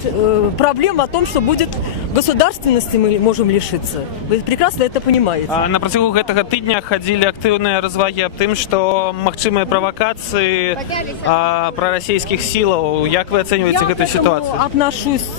проблема о том, что будет государственности мы можем лишиться. Вы прекрасно это понимаете. На працягу гэтага тыдня ходили актыўныя развагі аб тым, што магчымыя правакацыі прарасійскіх сілаў. Як вы оцениваете эту ситуацию? Я отношусь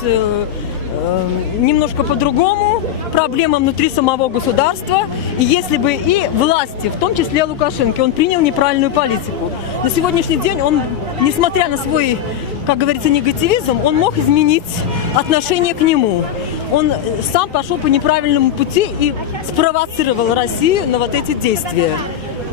немножко по-другому проблемам внутри самого государства. И если бы и власти, в том числе Лукашенко, он принял неправильную политику. На сегодняшний день он, несмотря на свой, как говорится, негативизм, он мог изменить отношение к нему. Он сам пошел по неправильному пути и спровоцировал Россию на вот эти действия,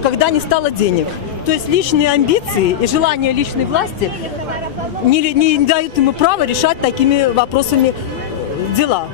когда не стало денег. То есть личные амбиции и желание личной власти не дают ему права решать такими вопросами дела.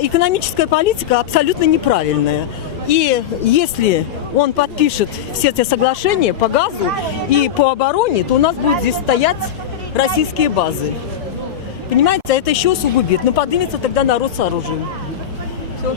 Экономическая политика абсолютно неправильная. И если он подпишет все эти соглашения по газу и по обороне, то у нас будут здесь стоять российские базы. Понимаете, это еще усугубит. Но поднимется тогда народ с оружием.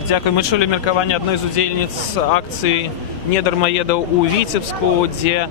Дякую. Ми чули міркування одної з удільниць акції «Не дармоедаў» у Віцебску, де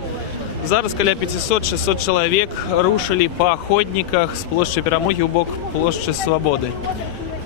зараз каля 500-600 чоловік рушили по ходниках з площі Перамоги у бок площі Свободи.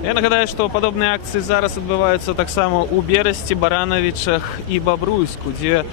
Я нагадаю, што падобныя акцыі зараз адбываюцца таксама ў Берасці, Баранавічах і Бабруйску, дзе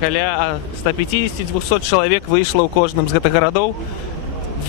каля 150-200 чалавек выйшла ў кожным з гэтых гарадоў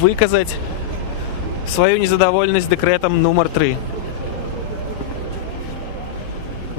выказаць сваю незадаволенасць дэкрэтам нумар 3.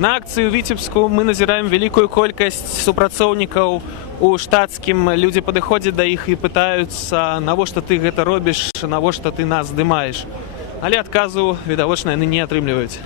На акцыі ў Віцебску мы назіраем вялікую колькасць супрацоўнікаў у штатскім. Людзі падыходзяць да іх і пытаюцца, навошта ты гэта робіш, навошта ты нас здымаеш. Але адказу, відавочна, яны не атрымліваюць.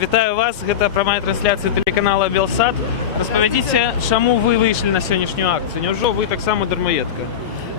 Вітаю вас, гэта прамая трансляцыя тэлеканала Белсат. Распавядзіце, чаму вы выйшлі на сённяшнюю акцыю? Няўжо вы таксама дармоедка?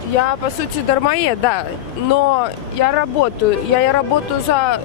Я, по сути, дармоед, да, но я работаю. Я работаю за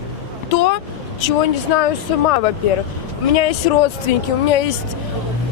то, чего не знаю сама, во-первых. У меня есть родственники, у меня есть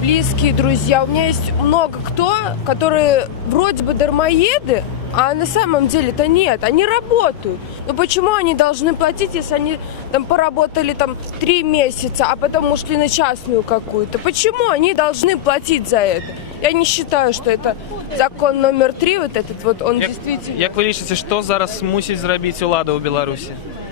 близкие друзья, у меня есть много кто, которые вроде бы дармоеды, а на самом деле-то нет, они работают. Но почему они должны платить, если они там поработали 3 месяца, а потом ушли на частную какую-то? Почему они должны платить за это? Я не считаю, что это закон номер 3, вот этот вот, он действительно... Як вы лічыце, што зараз мусіць зрабіць улада ў Беларусі?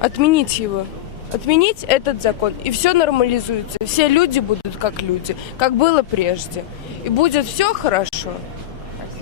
Отменить его. Отменить этот закон, и все нормализуется. Все люди будут как люди, как было прежде. И будет все хорошо.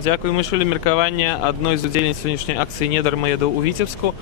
Дякую. Мы чулі меркаванне адной з удзельніц сённяшняй акцыі «Не дармоедаў» у Віцебску.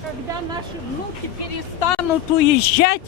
Когда наши внуки перестанут уезжать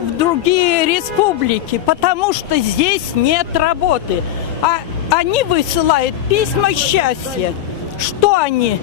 в другие республики, потому что здесь нет работы. А они высылают письма счастья. Что они?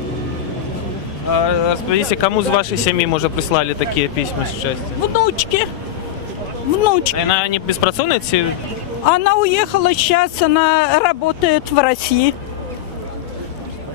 Распавядзіце, каму з вашай сям'і, можа, прыслалі такія пісьмы шчасця? Внучки. Внучка. Она не беспрацоўная ці? Она уехала сейчас, она работает в России.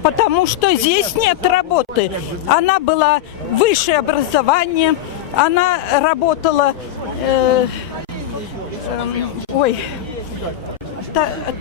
Потому что здесь нет работы. Она была высшее образование, она работала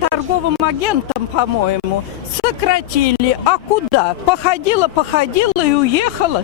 торговым агентом, по-моему. Сократили. А куда? Походила и уехала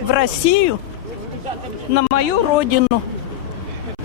в Россию, на мою родину.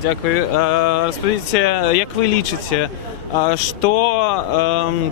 Дякую. Распавядзіце, як вы лічыце, што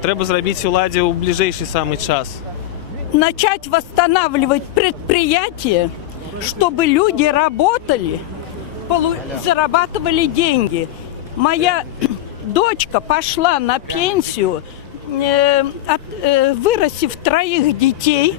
трэба зрабіць уладзе ў бліжэйшы самы час? Начать восстанавливать предприятия, чтобы люди работали, зарабатывали деньги. Моя дочка пошла на пенсию, вырастив 3 детей,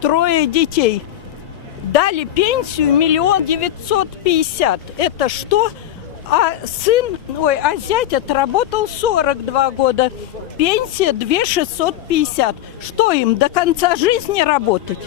3 детей. Дали пенсию 1 950 000. Это что? А зять отработал 42 года. Пенсия 2 650. Что им, до конца жизни работать?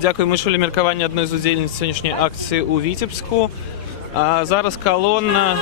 Дякую. Мы чулі меркаванне адной з удзельніц сённяшняй акцыі ў Віцебску. Зараз калона,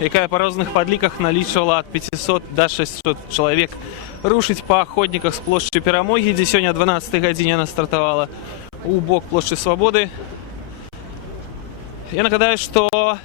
якая па розных падліках налічвала ад 500 до 600 чалавек, рушыць па ходніках з плошчы Перамогі, дзе сёння 12 гадзіне яна стартавала у бок площади Свободы. Я нагадаю, что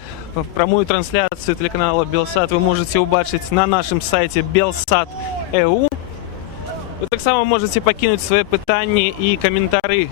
прямую трансляцию телеканала Белсат вы можете убачить на нашем сайте Belsat.eu. Вы так само можете покинуть свои пытанні и комментарии.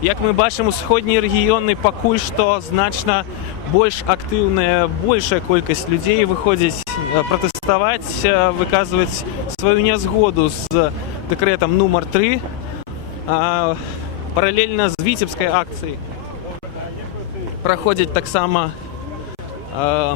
Як мы бачим, усходние регионы пакуль что значно больш активная, большая колькость людей выходит протестовать, выказывать свою нязгоду с декретом номер 3, параллельно с Витебской акцией. праходзяць таксама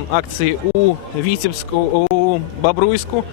акцыі у Віцебску, у Бабруйску,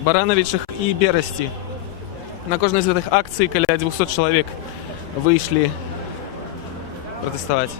Баранавічах і Берасці. На кожнай з гэтых акцый каля 200 чалавек выйшлі пратэставаць.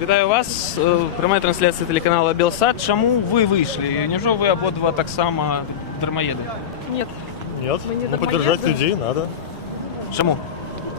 Вітаю вас. Прямая трансляцыя телеканала Белсат. Чаму вы выйшлі? Няўжо вы абодва таксама дармаеды? Нет. Нет, Мы не ну поддержать дармоеды. людей надо. Чему?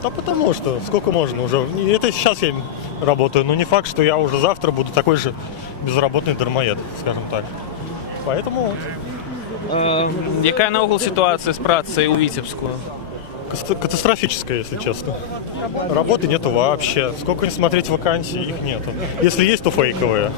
Да потому что, сколько можно уже. Это сейчас я работаю, но не факт, что я уже завтра буду такой же безработный дармоед, скажем так. Поэтому вот. Якая наогул ситуація з працай у Віцебску? Катастрофическая, если честно. Работы нету вообще. Сколько ни смотреть вакансий, их нету. Если есть, то фейковые.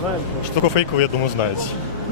Что такое фейковые, я думаю, знаете.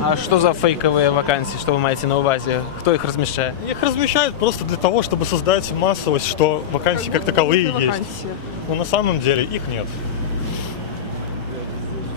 А что за фейковые вакансии, что вы маете на увазе? Кто их размещает? Их размещают просто для того, чтобы создать массовость, что вакансии как таковые есть. Но на самом деле их нет.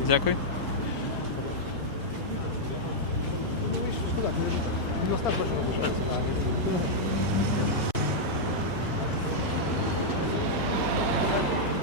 Дякую.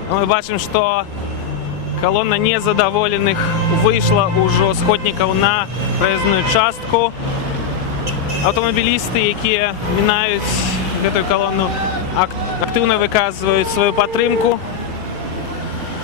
Мы бачым, што калона незадаволеных выйшла ўжо з ходнікаў на праезную частку. Аўтамабілісты, якія мінаюць гэтую калону, актыўна выказваюць сваю падтрымку,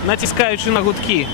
націскаючы на гудкі.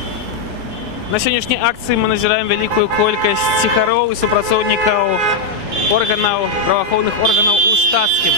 На сённяшняй акцыі мы назіраем вялікую колькасць ціхароў і супрацоўнікаў органаў, праваахоўных органаў у штатскім.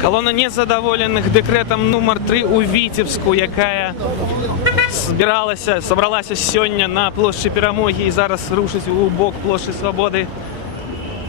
Колона незадаволеных дэкрэтам нумар 3 у Віцебску, якая сабралася сёння на плошчы Перамогі і зараз рушыць у бок плошчы Свабоды,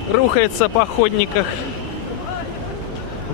рухаецца па ходніках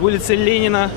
вуліцы Леніна.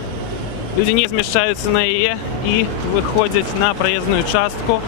Людзі не змяшчаюцца на яе і выходзяць на праезную частку.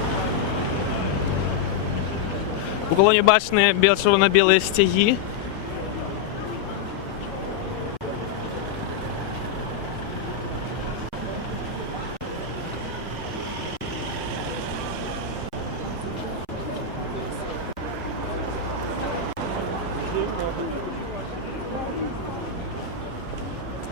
У калоне бачныя чырвона-белыя сцягі.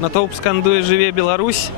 Натоўп скандуе «Жыве Беларусь».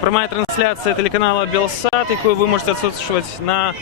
Прямая трансляцыя телеканала Белсат, якую вы можете адсутствовать на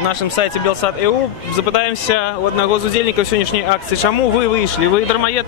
нашем сайте Белсат.eu. Запытаемся у одного из удзельнікаў сённяшняй акции, чему вы вышли? Вы дармоед?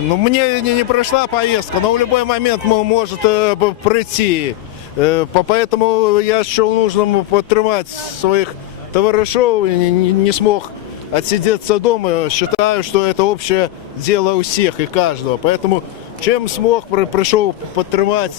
Ну, мне не прошла поездка, но в любой момент может прийти. Поэтому я счел нужным подтримать своих товарищей, не смог отсидеться дома. Считаю, что это общее дело у всех и каждого. Поэтому Чем смог, пришел подтримать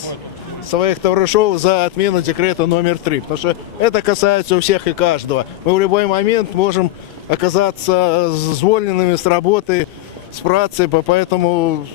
своих товарищей за отмену декрета номер 3. Потому что это касается у всех и каждого. Мы в любой момент можем оказаться звольненными с работы, с працы, поэтому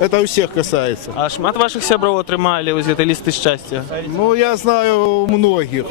это у всех касается. А шмат ваших сябров отримали ось этой листы счастья? Ну, я знаю многих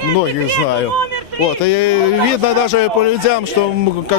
знаю. Вот, и видно даже по людям, что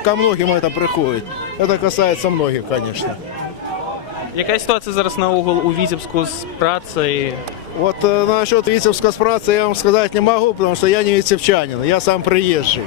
ко многим это приходит. Это касается многих, конечно. Яка ситуація зараз наогул у Витебску з працею? Вот насчет Витебска с працей я вам сказать не могу, потому что я не витебчанин, я сам приезжий.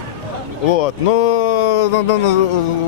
Вот. Но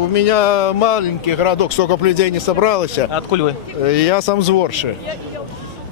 у меня маленький городок, столько б людей не собралось. Откуль вы? Я сам с Ворши.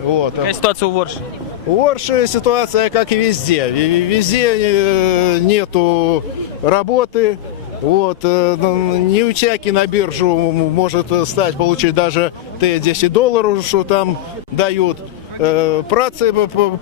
Вот. Какая ситуация у Ворши? У Ворши ситуация, как и везде. Везде нету работы. Вот. Не у всякий на биржу может стать, получить даже те $10, что там дают. Працы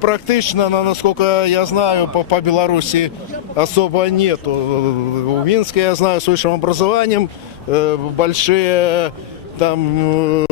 практично, насколько я знаю, по Беларуси особо нету. У Минска, я знаю, с высшим образованием большие там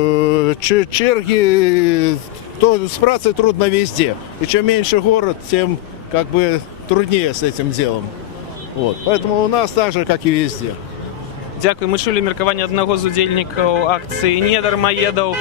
черги, то с працей трудно везде. И чем меньше город, тем как бы труднее с этим делом. Вот. Поэтому у нас так же, как и везде. Дякую. Ми чули меркаванне аднаго з удзельнікаў акцыі «Не дармаедаў».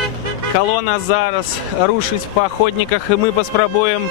Калона зараз рушыць па ходніках, і мы паспрабуем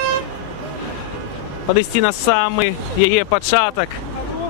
падысці на самы яе пачатак.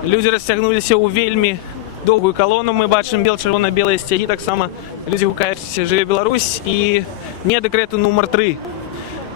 Людзі расцягнуліся ў вельмі доўгую калону. Мы бачым бел-чырвона-белыя сцягі. Таксама людзі гукаюць «Жыве Беларусь» і «Не дэкрэту нумар 3».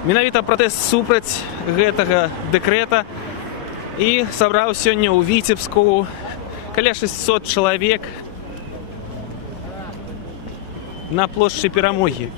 Менавіта пратэст супраць гэтага дэкрэта і сабраў сёння ў Віцебску каля 600 чалавек на плошчы Перамогі.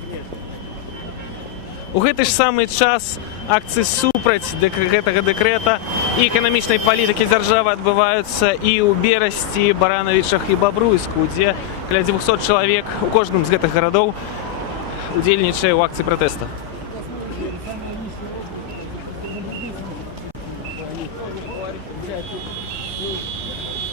У гэты ж самы час акцыі супраць гэтага дэкрэта і эканамічнай палітыкі дзяржавы адбываюцца і ў Берасці, Баранавічах і Бабруйску, дзе каля 200 чалавек у кожным з гэтых гарадоў удзельнічае ў акцыі пратэста.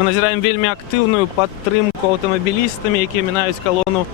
Мы назіраем вельмі актыўную падтрымку аўтамабілістамі, якія мінаюць калону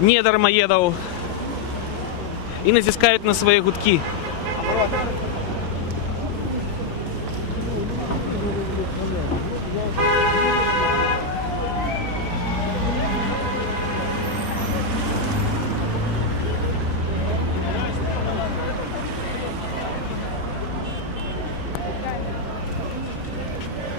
«Не дармаедаў» і націскаюць на свае гудкі.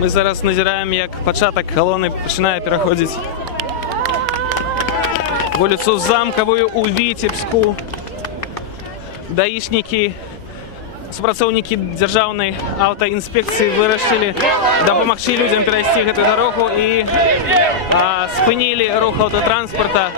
Мы зараз назіраем, як пачатак калоны пачынае пераходзіць вуліцу Замкавую у Віцебску. Даішнікі, супрацоўнікі дзяржаўнай аўтаінспекцыі вырашылі дапамагчы людзям перайсці гэту дарогу і спынілі рух аўтатранспарта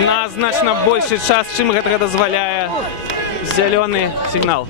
на значна большы час, чым гэта дазваляе зялёны сігнал.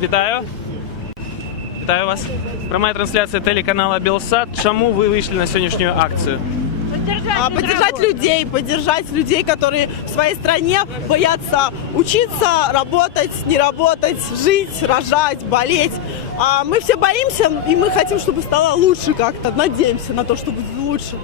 Вітаю. Вітаю вас. Прямая трансляция телеканала «Белсат». Чему вы вышли на сегодняшнюю акцию? Поддержать людей, которые в своей стране боятся учиться, работать, не работать, жить, рожать, болеть. А мы все боимся, и мы хотим, чтобы стало лучше как-то. Надеемся на то, что будет лучше.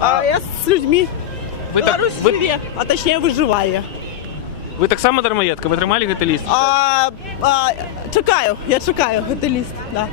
Я с людьми. Беларусь живе, а точнее выживая. Ви так само дармоедка? Ви тримали гэты ліст? Я чекаю гэты ліст, да.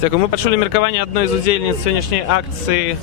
Дякую. Ми почули меркаванне адной з удзельніц сённяшняй акцыі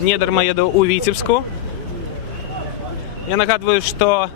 «Не дармоедаў» у Віцебску. Я нагадываю, что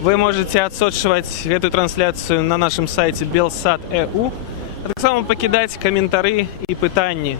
вы можете отсочивать эту трансляцию на нашем сайте Belsat.eu, а так само покидать комментарии и пытанні,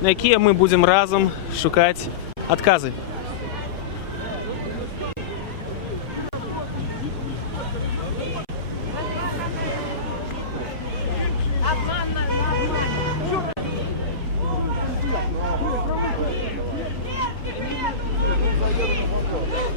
на якія мы будем разом шукать отказы.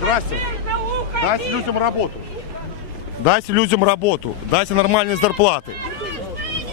Здрасте. Дайте людям работу. Дайте людям работу. Дайте нормальные зарплаты.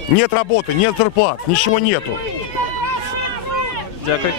Нет работы, нет зарплат, ничего нету. Дякую.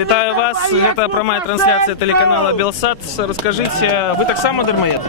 Вітаю вас. Это прямая трансляция телеканала Белсат. Расскажите, вы так само дармоед?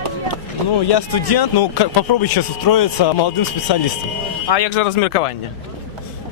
Ну, я студент, ну, попробуй сейчас устроиться молодым специалистом. А як же размеркование?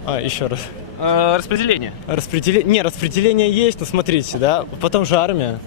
Еще раз. Распределение. Распределение есть, но смотрите, да, потом же армия.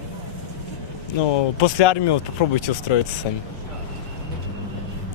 Ну, после армии вот попробуйте устроиться сами.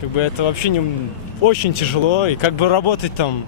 Как бы это вообще не очень тяжело, и как бы работать там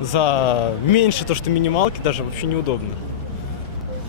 за меньше то, что минималки, даже вообще неудобно.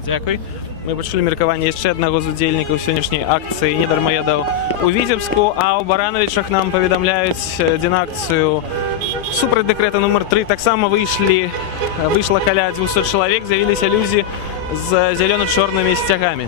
Дякую. Ми почули меркаванне яшчэ аднаго з удзельнікаў сённяшняй акцыі «Не дармоедаў» у Віцебску, а ў Барановічах нам паведамляюць, дзе на акцыю супраць дэкрэта нумар 3 таксама выйшла каля 200 чалавек, з'явіліся людзі з зялёна-чорнымі сцягамі.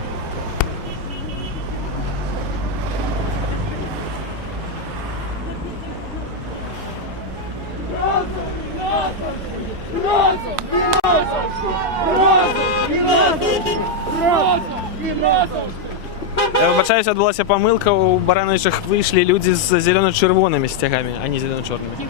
Я вибачаюсь, адбылася памылка, у Барановичах выйшлі людзі з зелёна-чырвонымі сцягамі, а не зелёна-чорнымі.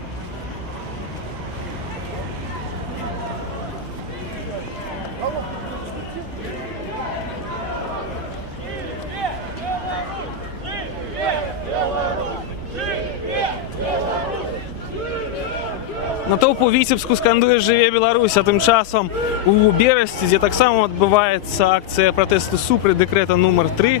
Натоўп у Віцебску скандуе «Жыве Беларусь», а тым часам у Берасці, дзе таксама адбываецца акцыя пратэсту супраць дэкрэта нумар 3,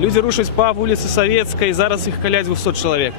людзі рушаць па вуліцы Савецкай, зараз іх каля 200 чалавек.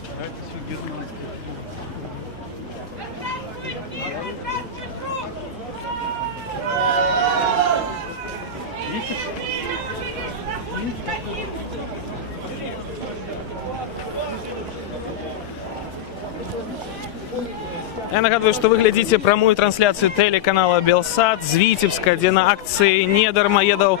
Я нагадываю, что вы глядите прямую трансляцию телеканала Белсат з Витебска, где на акции «Не дармоедов»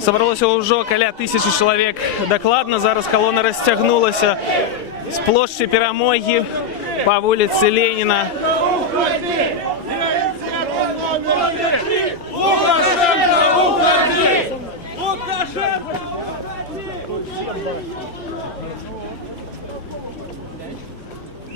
собралося уже каля 1000 человек. Докладно зараз колонна растягнулася с площади Перамоги по улице Ленина.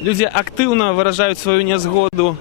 Люди активно выражают свою незгоду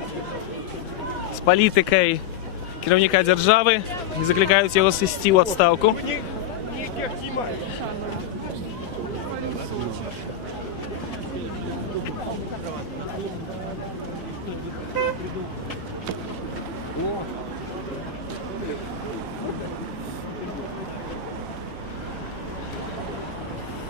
с политикой кіраўніка державы и закликают его свести в отставку.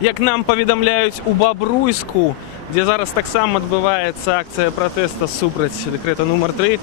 Як нам повідомляють, у Бобруйску, де зараз так само відбувається акція протесту супроть декрету номер 3,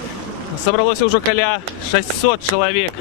собралося вже каля 600 чоловік.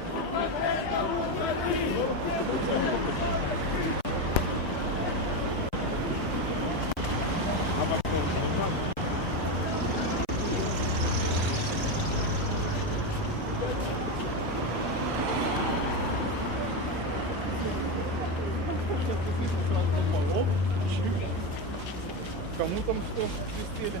Кому там что свистели?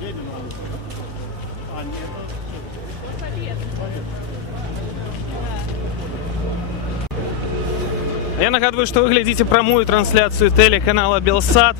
Едем. А, нет. Я нагадываю, что вы глядите прямую трансляцию телеканала Белсат,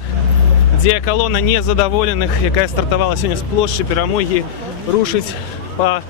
где колонна незадоволенных, якая стартовала сегодня с площади Перамоги, рушить по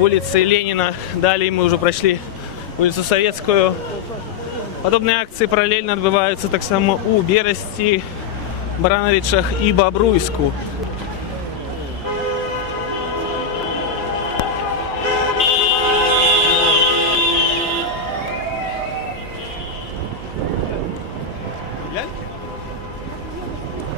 улице Ленина. Далее мы уже прошли улицу Советскую. Подобные акции параллельно отбываются так само у Бересті, Барановичах и Бобруйску.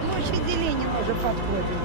Площади Ленина уже подходим.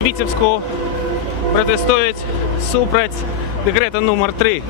Витебску протестують супроть декрету номер 3.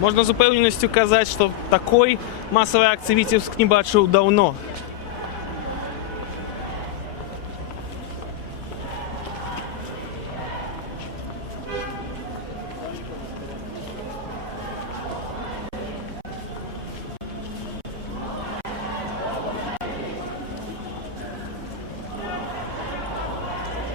Можна з упевненістю казати, що такої масової акції Витебск не бачив давно.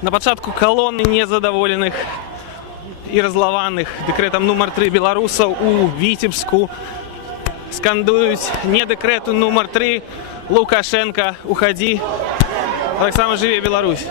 На початку колонны незадоволеных и разлованных декретом номер 3 белорусов у Витебску скандуют не декрету номер 3 Лукашенко, уходи, так само живи Беларусь.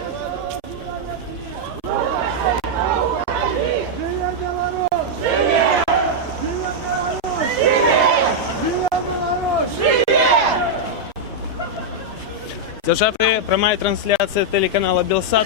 Дзяўчаты, прямая трансляция телеканала Белсат.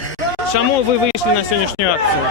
Чему вы вышли на сегодняшнюю акцию?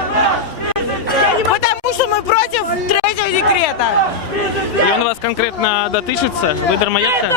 Потому что мы против третьего декрета. И он вас конкретно дотычится? Вы дармоедка?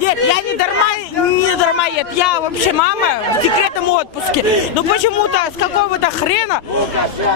Нет, я не дармоед. Я вообще мама в декретном отпуске. Но почему-то с какого-то хрена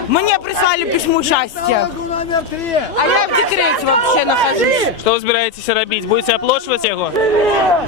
мне прислали письмо счастья. А я в декрете вообще нахожусь. Что вы собираетесь робить? Будете оплошивать его?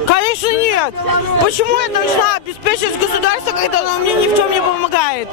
Конечно нет. Почему я должна обеспечить государство, когда оно мне ни в чем не помогает?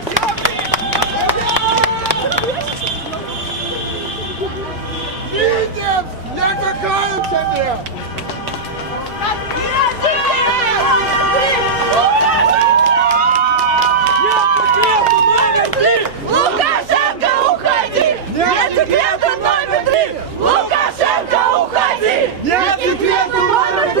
Лукашенко, уходи! Нет секрета номер 3! Лукашенко, уходи! Нет секрета номер 3!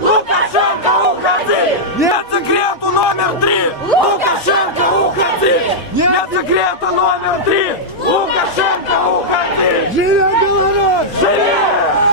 Лукашенко, уходи! Нет секрета номер 3! Лукашенко, уходи! Нет секрета номер 3! Лукашенко, уходи! Живе Беларусь! Живе!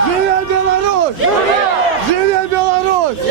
Живе Беларусь! Живе! Живе Беларусь!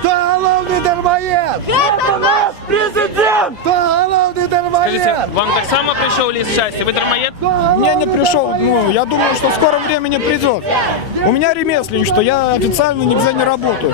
Кто головный дармоед? Это наш президент! Кто головный дармоед? Скажите, вам так само пришел лист счастья? Вы дармоед? Мне не пришел, я думаю, что в скором времени придет. У меня ремесленничество, я официально нигде не работаю.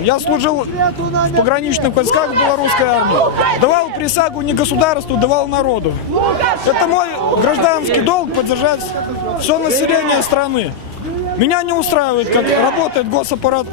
Я служил в пограничных войсках белорусской армии. Давал присягу не государству, давал народу. Это мой гражданский долг поддержать все население страны. Меня не устраивает, как работает госаппарат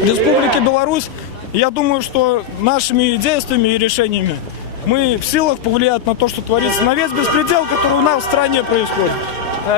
Республики Беларусь. Я думаю, что нашими действиями и решениями мы в силах повлиять на то, что творится, на весь беспредел, который у нас в стране происходит.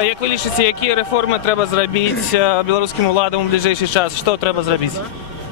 Як ви лічите, які реформи треба зробити білоруським владам в ближайший час? Что треба зробити?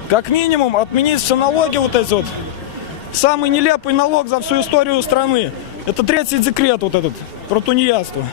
Как минимум отменить все налоги вот эти вот. Самый нелепый налог за всю историю страны. Это третий декрет вот этот про тунеядство.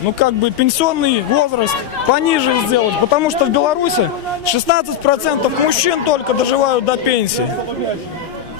Ну как бы пенсионный возраст пониже сделать, потому что в Беларуси 16% мужчин только доживают до пенсии.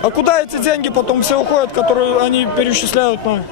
А куда эти деньги потом все уходят, которые они перечисляют на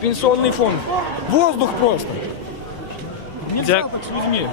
пенсионный фонд? Воздух просто. Нельзя так с людьми.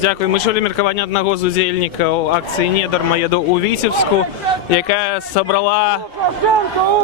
Дякую. Ми чули міркування одного з удільників акції «Не дармоеду» у Витебску, яка собрала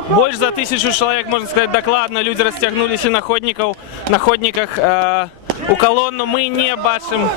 больше за 1000 человек, можно сказать, докладно. Люди розтягнулись на ходниках. У колонну ми не бачимо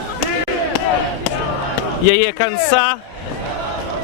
яе конца.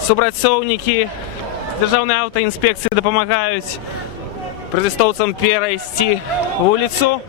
Супрацоўнікі Державної аўтаінспекцыі дапамагаюць пратэстоўцам перайсці вуліцу.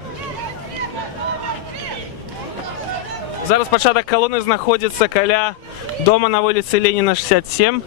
Зараз пачатак колонны знаходзіцца каля дома на вуліцы Леніна 67.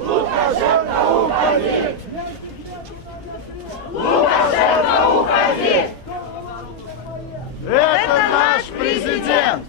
Лукашенко, уходи! Лукашенко, уходи! Это наш президент!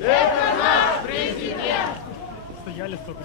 Это наш президент! Стояли столько.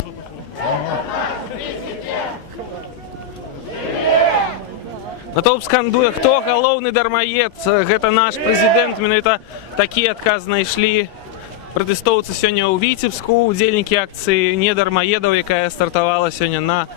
Натоўп скандуе, хто галоўны дармаед, гэта наш прэзідэнт. Менавіта такі адказ знайшлі пратэстоўцы сёння ў Віцебску, удзельнікі акцыі «Не дармаедаў», якая стартавала сёння на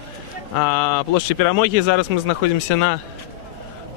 плошчы Перамогі. Зараз мы знаходзімся на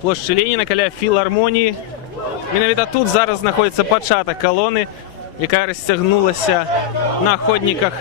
плошчы Леніна каля філармоніі. Менавіта тут зараз знаходзіцца пачатак колоны, якая расцягнулася на ходніках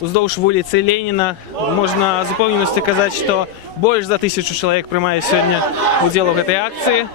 уздоўж вуліцы Леніна. Можна з упэўненасцю казаць, што больш за 1000 чалавек прымае сёння удзел у гэтай акцыі.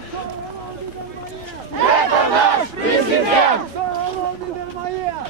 Это наш президент!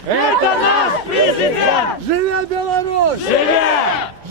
Это наш президент! Живе Беларусь! Живе!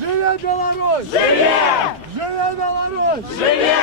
Живе Беларусь! Живе! Живе Беларусь! Живе!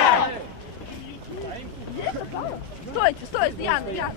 Стойте, стойте, Яна!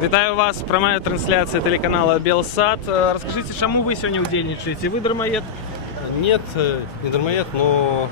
Вітаю вас, прямая трансляция телеканала Белсат. Расскажите, чему вы сегодня удельничаете? Вы дармоед? Нет, не дармоед, но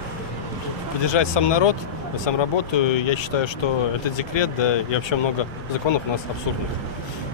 поддержать сам народ я сам работаю, я считаю, что этот декрет, да и вообще много законов у нас абсурдных.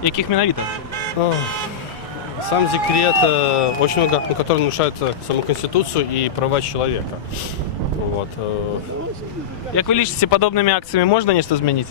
Яких менавіта? Сам декрет, очень много, который нарушает саму Конституцию и права человека. Вот. Як ви лічыце, падобнымі акцыямі можна нешта змяніць?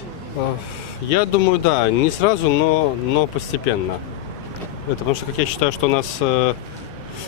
Я думаю, да, не сразу, но постепенно. Это потому что, как я считаю, что у нас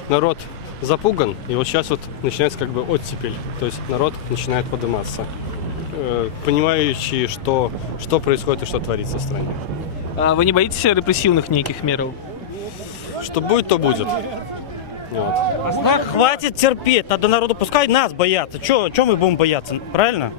народ запуган, и вот сейчас вот начинается как бы оттепель, то есть народ начинает подниматься, понимающий, что происходит и что творится в стране. А вы не боитесь репрессивных неких меров? Что будет, то будет. Вот. Хватит терпеть, надо народу, пускай нас боятся. Чего мы будем бояться, правильно?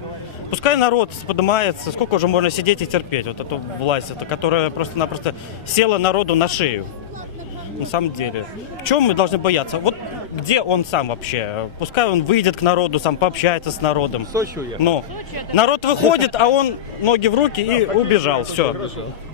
Пускай народ поднимается, сколько уже можно сидеть и терпеть вот эту власть, которая просто-напросто села народу на шею. На самом деле. Чего мы должны бояться? Вот где он сам вообще? Пускай он выйдет к народу, сам пообщается с народом. Но народ выходит, а он ноги в руки и убежал. Все.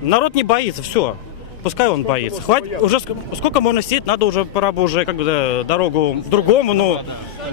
Народ не боится, все. Пускай он боится. Хватит, уже сколько можно сидеть, надо уже, пора бы уже как бы дорогу другому, ну,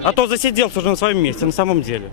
а то засиделся уже на своем месте, на самом деле.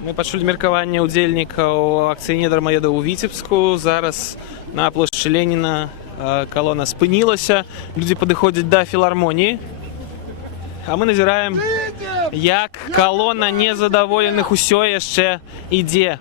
Мы пачулі меркаванне ўдзельнікаў акцыі недармаеда ў Віцебску. Зараз на плошчы Леніна калона спынілася. Людзі падыходзяць да філармоніі. А мы назіраем, як калона незадаволеных усё яшчэ ідзе.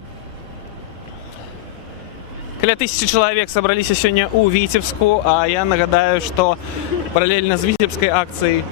Каля 1000 чалавек сабраліся сёння ў Віцебску, а я нагадаю, што паралельна з віцебскай акцыяй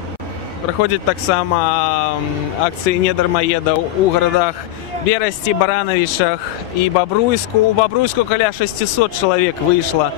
праходзяць таксама акцыі недармаедаў у гарадах Берасці, Баранавічах і Бабруйску. У Бабруйску каля 600 чалавек выйшла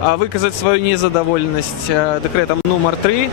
выказаць сваю незадаволенасць дэкрэтам нумар 3,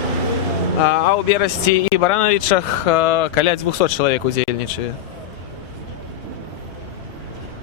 а ў Берасці і Баранавічах каля 200 чалавек удзельнічае.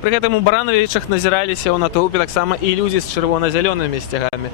Пры гэтым у Баранавічах назіраліся ў натоўпе таксама і людзі з чырвона-зялёнымі сцягамі.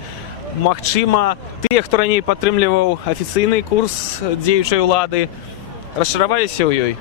Магчыма, тыя, хто раней падтрымліваў афіцыйны курс дзеючай улады, расчараваліся ў ёй.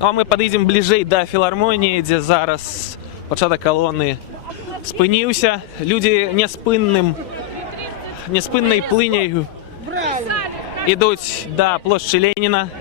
Ну, а мы падыдзем бліжэй да філармоніі, дзе зараз пачатак калоны спыніўся. Людзі няспыннай плыняй ідуць да плошчы Леніна.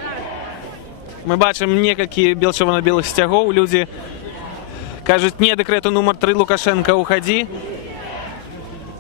Мы бачым некалькі чырвона-белых сцягоў. Людзі кажуць не дэкрэту нумар 3 Лукашенка уходи.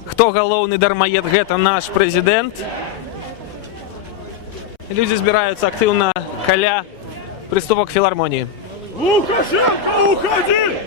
Хто галоўны дармаед, гэта наш прэзідэнт. Людзі збіраюцца актыўна каля приступок к филармонии. Лукашенко, уходи!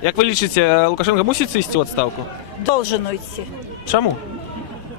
Як вы лічыце, Лукашенко мусіць ісці ў адстаўку? Должен уйти. Чаму?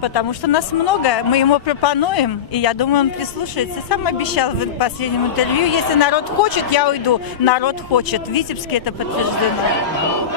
Потому что нас много, мы ему пропонуем, и я думаю, он прислушается. Сам обещал в последнем интервью, если народ хочет, я уйду. Народ хочет. В Витебске это подтверждено.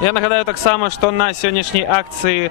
Я нагадаю таксама, што на сённяшняй акцыі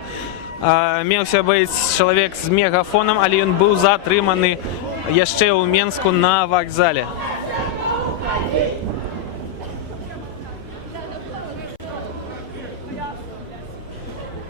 меўся быць чалавек з мегафонам, але ён быў затрыманы яшчэ ў Менску на вакзале.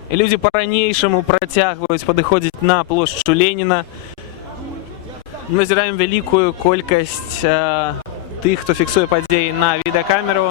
І людзі па-ранейшаму працягваюць падыходзіць на плошчу Леніна. Мы назіраем вялікую колькасць тых, хто фіксуе падзеі на відэакамеру.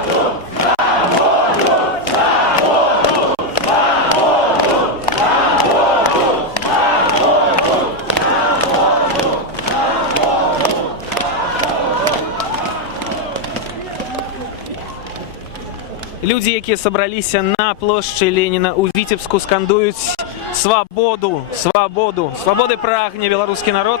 Людзі, якія сабраліся на плошчы Леніна ў Віцебску, скандуюць свабоду, свабоду, свабоды прагне беларускі народ.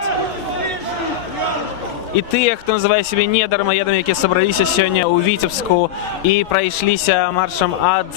І тыя, хто называе сябе недармаедамі, якія сабраліся сёння ў Віцебску і прайшліся маршам ад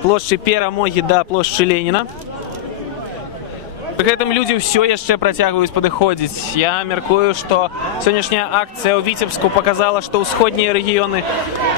плошчы Перамогі да плошчы Леніна, Пры гэтым людзі ўсё яшчэ працягваюць падыходзіць. Я мяркую, што сённяшняя акцыя ў Віцебску показала, што ўсходнія рэгіёны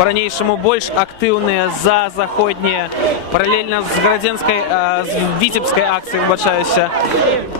па-ранейшаму больш актыўныя за заходнія. Паралельна з градзенскай, з віцебскай акцыяй, выбачаюся,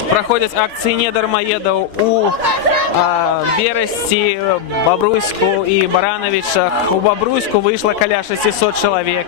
праходзяць акцыі недармаедаў у Берасці, Бабруйску і Баранавічах. У Бабруйску выйшла каля 600 чалавек,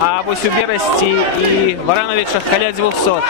а вось у Берасці і Баранавічах каля 200.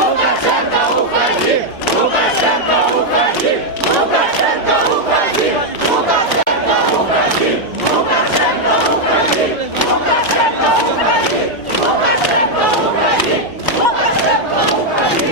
Лукашенко, уходи! Лукашенко, уходи! Лукашенко, уходи! Лукашенко, уходи! Лукашенко, уходи! Лукашенко, уходи! Лукашенко, уходи!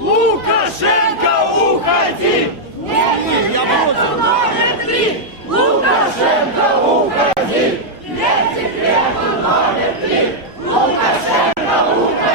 Лукашенко, уходи! Лукашенко, уходи! Номер 3! Лукашенко, уходи!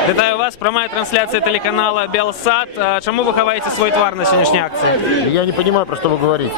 Вітаю вас, прямая трансляция телеканала Белсат. Чему вы ховаете свой твар на сегодняшней акции? Я не понимаю, про что вы говорите.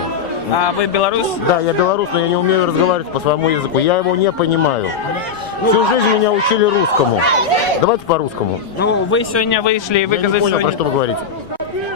А вы белорус? Да, я белорус, но я не умею разговаривать по своему языку. Я его не понимаю. Всю жизнь меня учили русскому. Давайте по-русскому. Ну, вы сегодня вышли и выказали... Я не понял, про что вы говорите.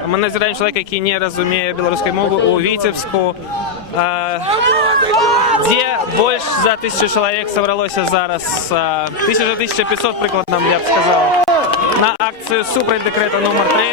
Мы назираем человека, который не разумеет белорусской мовы, у Витебску, где больше за 1000 человек собралось зараз, 1500 прикладно, я бы сказал, на акцию супротив декрета номер 3.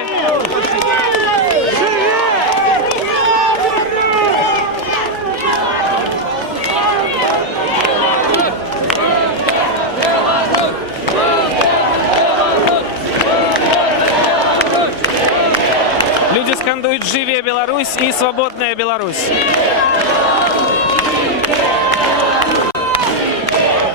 Люди скандуют «Живее Беларусь» и «Свободная Беларусь».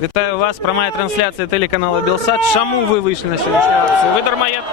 Вітаю вас, прямая трансляция телеканала Белсат. Чему вы вышли на сегодняшнюю акцию? Вы дармоед?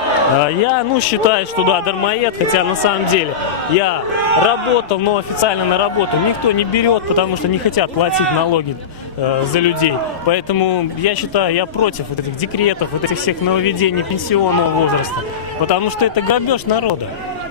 Я, считаю, что да, дармоед, хотя на самом деле я работал, но официально на работу никто не берет, потому что не хотят платить налоги за людей. Поэтому я считаю, я против вот этих декретов, вот этих всех нововведений пенсионного возраста, потому что это грабеж народа.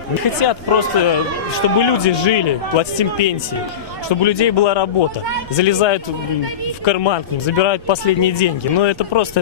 Не хотят просто, чтобы люди жили, платить им пенсии, чтобы у людей была работа. Залезают в карман к ним, забирают последние деньги. Но это просто,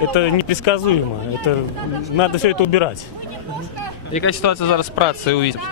это непредсказуемо. Надо все это убирать. Какая ситуация зараз с працей у Витебска?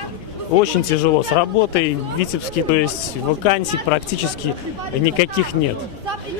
Очень тяжело с работой в Витебске, то есть вакансий практически никаких нет.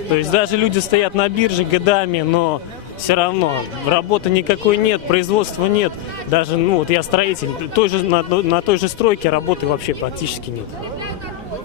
То есть даже люди стоят на бирже годами, но все равно работы никакой нет, производства нет. Даже, вот я строитель, на той же стройке работы вообще практически нет.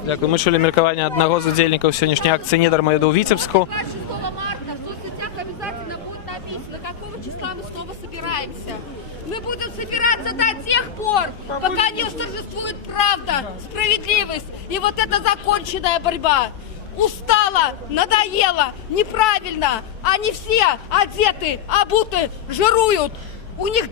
Дякую. Ми чули меркаванне одного з удзельнікаў сённяшняй акцыі недармоеду ў Віцебску. 26 марта в соцсетях обязательно будет написано, какого числа мы снова собираемся. Мы будем собираться до тех пор, пока не восторжествует правда, справедливость и вот эта законченная борьба. Устала, надоело, неправильно. Они все одеты, обуты, жируют. У них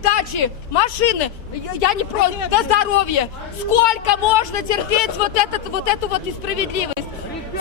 дачи, машины, я не против, до здоровья. Сколько можно терпеть вот эту несправедливость?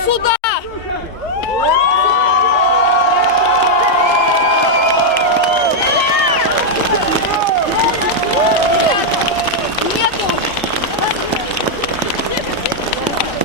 Сюда! Нету!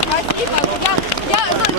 Спасибо.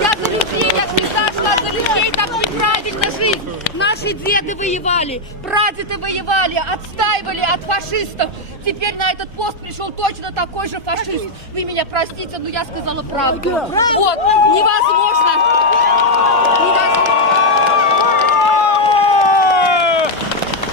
Я за людей, я всегда шла за людей, так неправильно жить. Наши деды воевали, прадеды воевали, отстаивали от фашистов. Теперь на этот пост пришел точно такой же фашист. Вы меня простите, но я сказала правду. Вот, невозможно.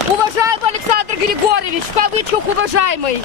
Уважаемый Александр Григорьевич, в кавычках уважаемый,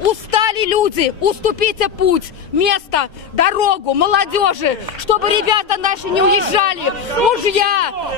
устали люди, уступите путь, место, дорогу, молодежи, чтобы ребята наши не уезжали,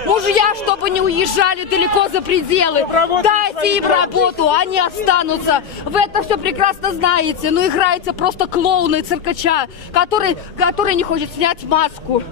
мужья, чтобы не уезжали далеко за пределы. Дайте им работу, они останутся. Вы это все прекрасно знаете, но играете просто клоуны и циркача, который не хочет снять маску.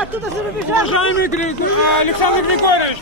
Оттуда за рубежа. Уважаемый Александр Григорьевич,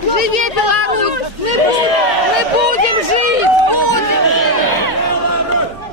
живи Беларусь! Мы будем жить!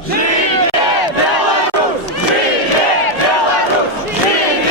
Живи Беларусь! Живи Беларусь! Живи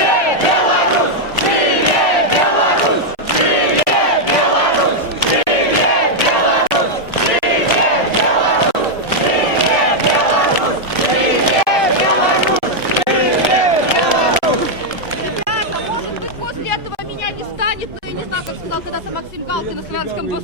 Беларусь! Живи Беларусь! Живи Беларусь! Живи Беларусь! Живи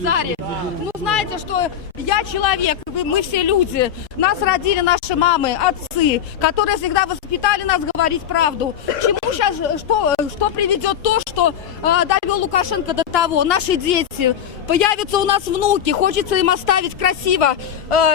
базаре. Ну, знаете, что я человек, мы все люди. Нас родили наши мамы, отцы, которые всегда воспитали нас говорить правду. Чему сейчас, что приведет то, что довел Лукашенко до того? Наши дети, появятся у нас внуки, хочется им оставить красиво,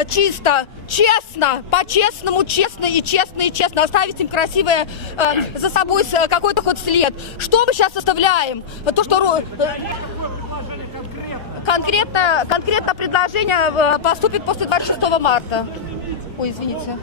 чисто, честно, по-честному, честно и честно и честно, оставить им красивое за собой какой-то хоть след. Что мы сейчас оставляем? То, что конкретно предложение поступит после 26 марта. Ой, извините.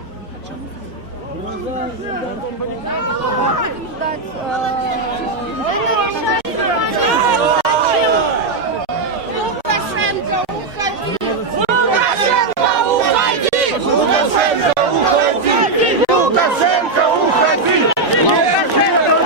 Будем ждать. Лукашенко, уходи! Лукашенко, уходи! Лукашенко, уходи! Лукашенко,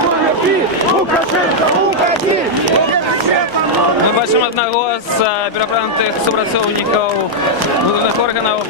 уходи! Лукашенко, уходи! Мы бачимо одного з перапранутых супрацоўнікаў внутренних органов.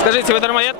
Скажите, вы дармоед?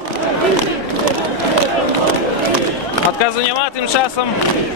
Отказу няма, тем часом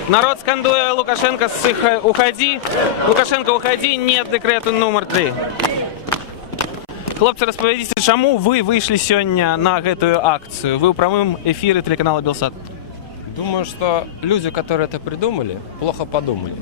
народ скандуе Лукашенко, уходи, Лукашенко, уходи, нет декрету номер 3. Хлопцы, распавядзіце, чаму вы вышли сегодня на гэтую акцию? Вы в прямом эфире телеканала Белсат. Думаю, что люди, которые это придумали, плохо подумали.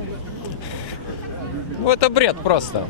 Ну, это бред просто.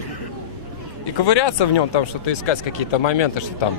И ковыряться в нем, там что-то искать, какие-то моменты, что там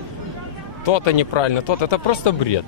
то-то неправильно, то-то, это просто бред.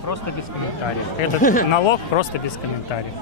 Просто без комментариев. Этот налог просто без комментариев.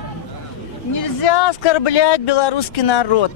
Нельзя оскорблять белорусский народ.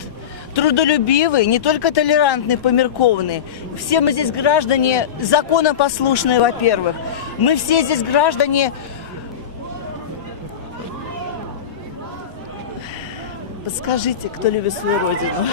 Трудолюбивый, не только толерантный, померкованный. Все мы здесь граждане законопослушные, во-первых. Мы все здесь граждане... Подскажите, кто любит свою родину?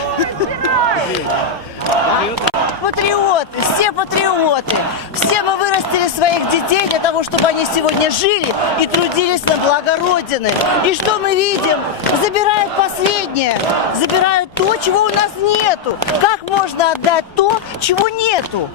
Патриоты, все патриоты. Все мы вырастили своих детей для того, чтобы они сегодня жили и трудились на благо Родины. И что мы видим? Забирают последнее, забирают то, чего у нас нету. Как можно отдать то, чего нету?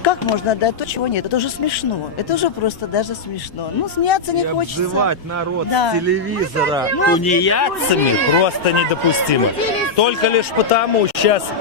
Как можно отдать то, чего нет? Это уже смешно. Это уже просто даже смешно. Ну, смеяться не хочется. Обзывать народ Да. с телевизора Тунеядцами просто недопустимо. Только лишь потому, сейчас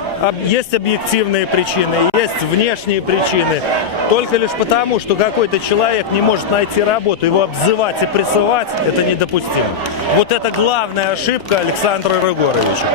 есть объективные причины, есть внешние причины. Только лишь потому, что какой-то человек не может найти работу, его обзывать и прессовать, это недопустимо. Вот это главная ошибка Александра Рыгоровича.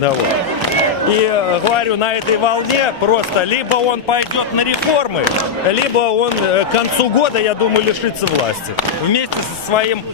Да, вот. И говорю, на этой волне просто либо он пойдет на реформы, либо он к концу года, я думаю, лишится власти. Вместе со своим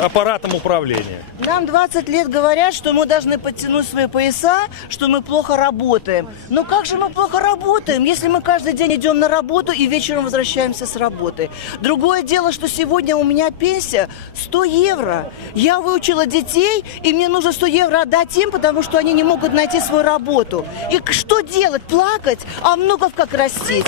аппаратом управления. Нам 20 лет говорят, что мы должны подтянуть свои пояса, что мы плохо работаем. Но как же мы плохо работаем, если мы каждый день идем на работу и вечером возвращаемся с работы? Другое дело, что сегодня у меня пенсия 100 евро. Я выучила детей, и мне нужно 100 евро отдать им, потому что они не могут найти свою работу. И что делать? Плакать? А внуков как растить?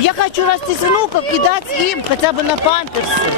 Я хочу растить внуков и дать им хотя бы на памперсы.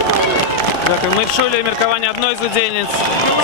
Дякую. Ми чули міркування одної з удільниць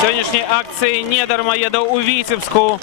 сьогоднішньої акції «Не дармоеда» у Витебску,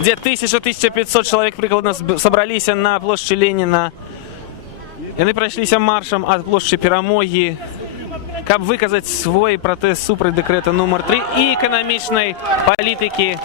где 1000-1500 человек прикладно собрались на площади Ленина. И они прошлись маршем от площади Перамоги, каб выказать свой протест супраць декрета номер 3 и экономичной политики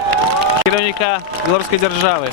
кіраўніка белорусской державы.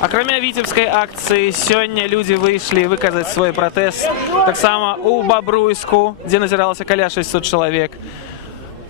Акрамя віцебскай акцыі, сёння людзі выйшлі выказаць свой пратэст таксама у Бабруйску, дзе назіралася каля 600 чалавек,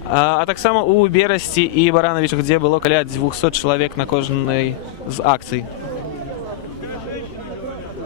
а таксама у Берасці і Баранавічах, дзе было каля 200 чалавек на кожнай з акцый.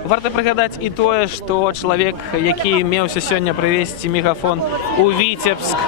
Варта прыгадаць і тое, што чалавек, які меўся сёння прывезці мегафон у Віцебск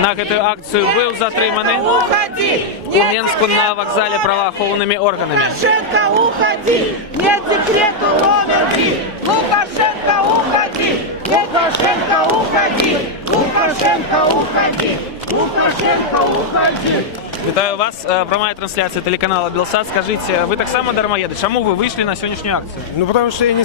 на гэтую акцыю, быў затрыманы у Менску на вакзале праваахоўнымі органамі. Лукашенко, уходи! Нет декрета номер 3! Лукашенко, уходи! Лукашенко, уходи! Лукашенко, уходи! Лукашенко, уходи! Вітаю вас. Прямая трансляция телеканала Белсат. Скажите, вы так само дармоеды? Чему вы вышли на сегодняшнюю акцию? Ну, потому что я не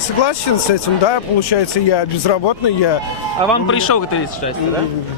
согласен с этим, да, получается, я безработный, А вам пришел ГТР счастье,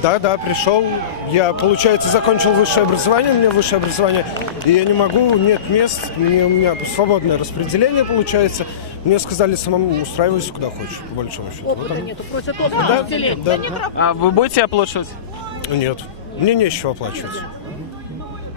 да? Да, пришел. Я, получается, закончил высшее образование, у меня высшее образование, и я не могу, нет мест, у меня свободное распределение получается. Мне сказали самому устраивайся куда хочешь, по большому счету. Опыта вот нету, просят опыта. Да. А вы будете оплачивать? Нет, мне не с чего оплачивать.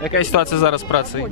Яка ситуація зараз з працею?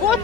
Вот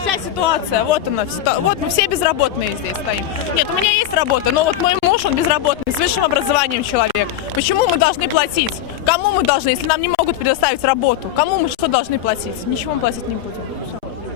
вся ситуация, вот она, вот мы все безработные здесь стоим. Нет, у меня есть работа, но вот мой муж, он безработный, с высшим образованием человек. Почему мы должны платить? Кому мы должны, если нам не могут предоставить работу? Кому мы что должны платить? Ничего мы платить не будем.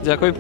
Дякую.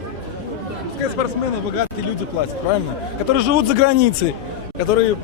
Пускай спортсмены, богатые люди платят, правильно? Которые живут за границей, которые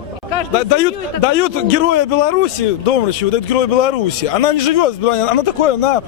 дают героя Беларуси, Домрачеву, дают героя Беларуси. Она не живет в Беларуси, она такое, она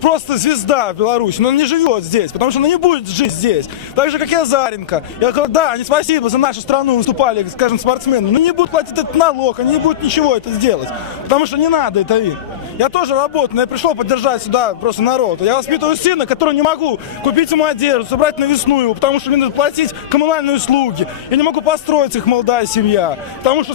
просто звезда в Беларуси, но она не живет здесь, потому что она не будет жить здесь. Так же, как и Азаренко. Я говорю, да, они спасибо за нашу страну выступали, скажем, спортсмены, но не будут платить этот налог, они не будут ничего это сделать, потому что не надо это им. Я тоже работаю, но я пришел поддержать сюда просто народ. Я воспитываю сына, который не могу купить ему одежду, собрать на весну его, потому что мне надо платить коммунальные услуги. Я не могу построиться, их молодая семья, потому что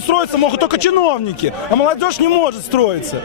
строиться могут только чиновники, а молодежь не может строиться.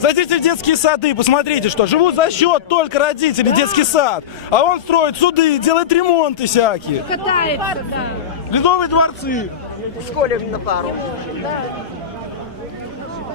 Зайдите в детские сады, посмотрите, что живут за счет только родителей, детский сад. А он строит суды, делает ремонты всякие. Катается, да. Ледовые дворцы. В школе на пару.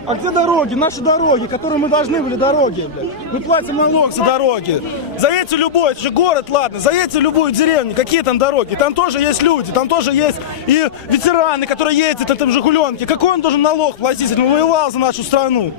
А где дороги, наши дороги, которые мы должны были, дороги, блядь? Мы платим налог за дороги. Заедьте любой, это же город, ладно, заедьте любую деревню, какие там дороги? Там тоже есть люди, там тоже есть и ветераны, которые ездят на этом «Жигуленке». Какой он должен налог платить, если он воевал за нашу страну?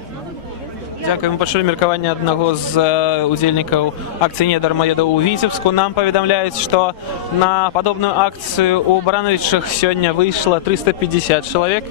Дякуємо. Пачулі меркаванне аднаго з удзельнікаў акцыі «Недармаеда» ў Віцебску. Нам паведамляюць, што на падобную акцыю ў Барановічах сёння выйшла 350 чалавек.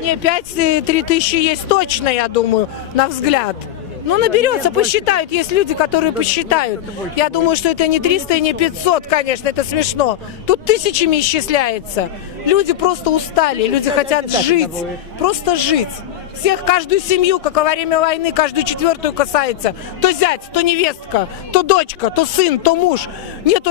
Не, 5-3 тысячи есть точно, я думаю, на взгляд. Ну, наберется, посчитают. Есть люди, которые посчитают. Я думаю, что это не 300 и не 500, конечно, это смешно. Тут тысячами исчисляется. Люди просто устали, люди хотят жить, просто жить. Всех, каждую семью, как во время войны, каждую четвертую касается. То зять, то невестка, то дочка, то сын, то муж. Нету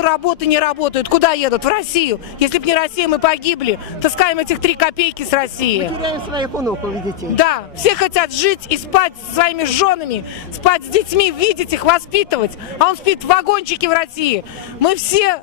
работы, не работают. Куда едут? В Россию. Если бы не Россия, мы погибли. Таскаем этих 3 копейки с России. Мы теряем своих внуков и детей. Да, все хотят жить и спать со своими женами, спать с детьми, видеть их, воспитывать. А он спит в вагончике в России. Мы все...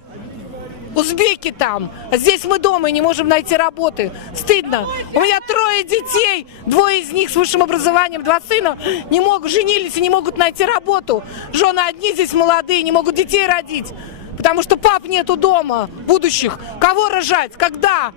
Узбеки там, а здесь мы дома и не можем найти работы. Стыдно. У меня 3 детей, 2 из них с высшим образованием, 2 сына не могут, женились и не могут найти работу. Жены одни здесь молодые, не могут детей родить, потому что пап нету дома, будущих. Кого рожать? Когда?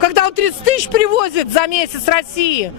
Когда он 30 тысяч привозит за месяц с России.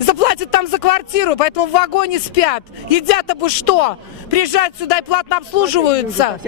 Заплатят там за квартиру, поэтому в вагоне спят. Едят бы что? Приезжают сюда и платно обслуживаются.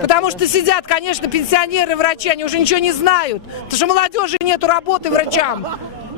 Потому что сидят, конечно, пенсионеры, врачи, они уже ничего не знают. Потому что молодежи нету работы врачам.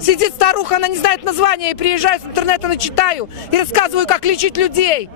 Сидит старуха, она не знает названия, и приезжаю с интернета, начитаю и рассказываю, как лечить людей.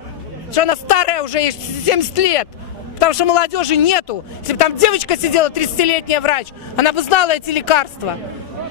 Что она старая уже, ей 70 лет. Потому что молодежи нету. Если бы там девочка сидела, 30-летняя врач, она бы знала эти лекарства.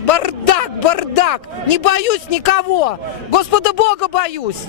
Бардак, бардак. Не боюсь никого. Господа Бога боюсь.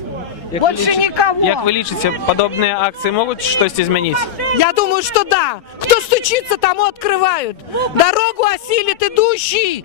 Больше никого. Як вы лічыце, падобныя акцыі могуць штосьці змяніць? Я думаю, что да. Кто стучится, тому открывают. Дорогу осилит идущий.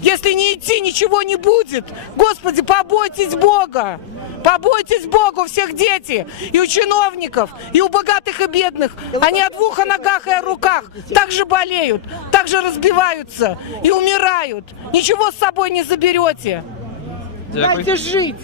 Если не идти, ничего не будет. Господи, побойтесь Бога. Побойтесь Бога, у всех дети. И у чиновников, и у богатых и бедных. Они о 2 ногах и о руках. Так же болеют, так же разбиваются и умирают. Ничего с собой не заберете. Дайте жить.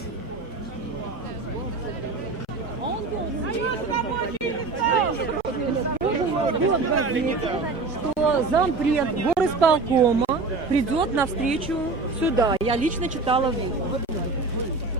Что зампред горисполкома придет навстречу сюда. Я лично читала в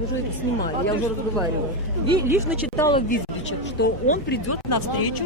уже это снимали, я уже разговаривала. И лично читала в Визбичах, что он придет навстречу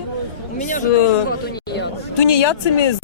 с тунеядцами, с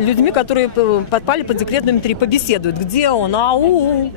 людьми, которые подпали под декрет номер 3, побеседуют. Где он? Ау!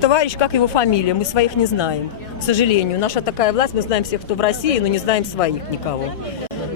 Товарищ, как его фамилия? Мы своих не знаем, к сожалению. Наша такая власть, мы знаем всех, кто в России, но не знаем своих никого.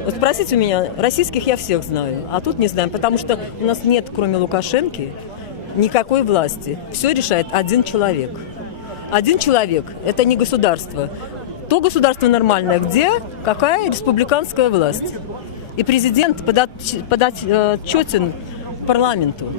Вот спросите у меня, российских я всех знаю, а тут не знаем, потому что у нас нет, кроме Лукашенки, никакой власти. Все решает один человек. Один человек – это не государство. То государство нормальное, где какая республиканская власть. И президент подотчетен парламенту.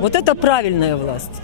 Вот это правильная власть.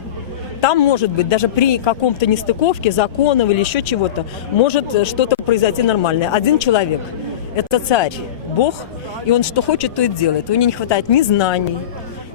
Там может быть, даже при каком-то нестыковке законов или еще чего-то, может что-то произойти нормальное. Один человек – это царь, Бог, и он что хочет, то и делает. У него не хватает ни знаний,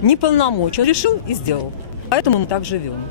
неполномочий. Он решил и сделал. Поэтому мы так живем.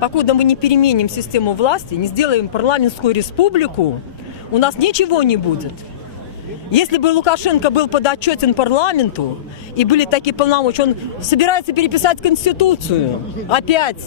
Покуда мы не переменим систему власти, не сделаем парламентскую республику, у нас ничего не будет. Если бы Лукашенко был подотчетен парламенту и были такие полномочия, он собирается переписать Конституцию опять.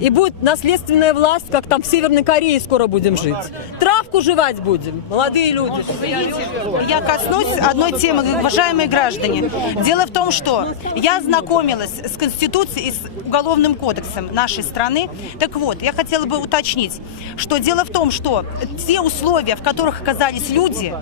И будет наследственная власть, как там в Северной Корее скоро будем жить. Травку жевать будем, молодые люди. Я коснусь одной темы, уважаемые граждане. Дело в том, что я ознакомилась с Конституцией и с Уголовным кодексом нашей страны. Так вот, я хотела бы уточнить, что дело в том, что те условия, в которых оказались люди,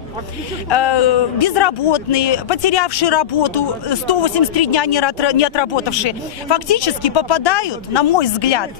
безработные, потерявшие работу, 183 дня не отработавшие, фактически попадают, на мой взгляд,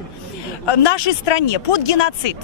в нашей стране под геноцид.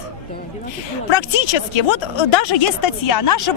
Практически, вот даже есть статья нашей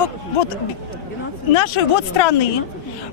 страны,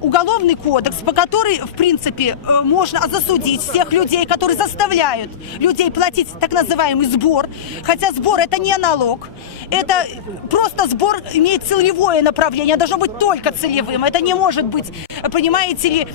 Уголовный кодекс, по которой, в принципе, можно засудить всех людей, которые заставляют людей платить так называемый сбор. Хотя сбор — это не налог. Это просто сбор имеет целевое направление, должно быть только целевым. Это не может быть, понимаете ли,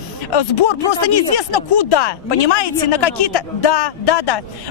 сбор просто неизвестно куда. Понимаете, на какие-то... Да.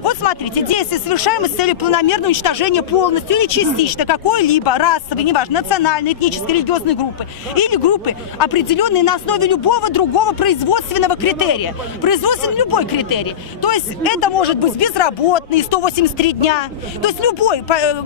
Вот смотрите, действия, совершаемые с целью планомерного уничтожения полностью или частично какой-либо расовой, неважно, национальной, этнической, религиозной группы или группы, определенные на основе любого другого производственного критерия. Производственный любой критерий. То есть это может быть безработный, 183 дня. То есть любой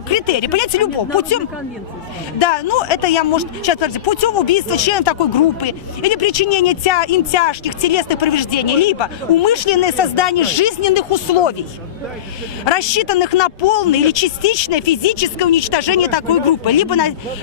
критерий, понимаете, любой. Путем... Да, ну это я, может, сейчас, подождите, путем убийства членов такой группы или причинения им тяжких телесных повреждений, либо умышленное создание жизненных условий, рассчитанных на полное или частичное физическое уничтожение такой группы. Либо,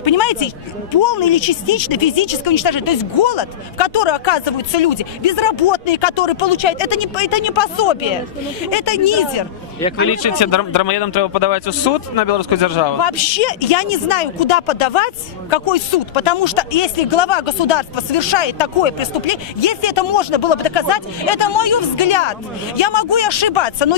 понимаете, полное или частичное физическое уничтожение. То есть голод, в который оказываются люди, безработные, которые получают, это не пособие, это низер. Як ви лічите, дармоедам треба подавать у суд на белорусскую державу? Вообще, я не знаю, куда подавать, какой суд, потому что если глава государства совершает такое преступление, если это можно было бы доказать, это мой взгляд. Я могу и ошибаться, но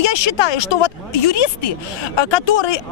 я считаю, что вот юристы, которые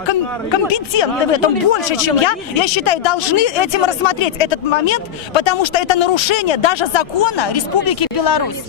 компетентны в этом больше, чем я считаю, должны этим рассмотреть этот момент, потому что это нарушение даже закона Республики Беларусь.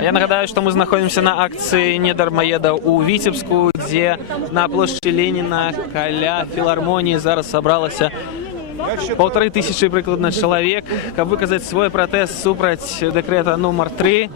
Я нагадаю, что мы находимся на акции недармоеда у Витебску, где на площади Ленина каля филармонии зараз собралось 1500 прикладно человек, каб выказать свой протест супраць декрета номер 3.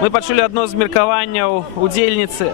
Мы пачулі одно з меркаванняў удзельніцы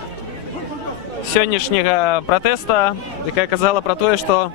сённяшняга пратэста, якая казала про тое, што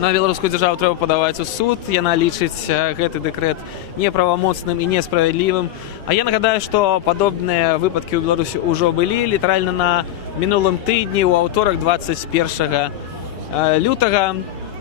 на беларускую дзяржаву трэба падаваць у суд. Яна лічыць гэты дэкрэт неправамоцным і несправядлівым. А я нагадаю, што падобныя выпадкі ў Беларусі ўжо былі літаральна на мінулым тыдні ў аўторак 21 лютага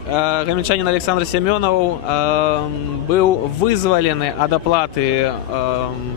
гамельчанин Александр Семенов был вызвалены ад аплаты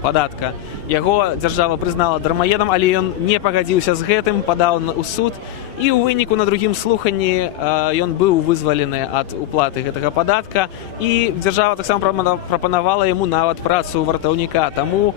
падатка. Яго дзяржава прызнала дармаедам, але ён не пагадзіўся з гэтым, падаў у суд, і ў выніку на другім слуханні ён быў вызвалены ад уплаты гэтага падатка, і дзяржава таксама прапанавала яму нават працу вартаўніка. Таму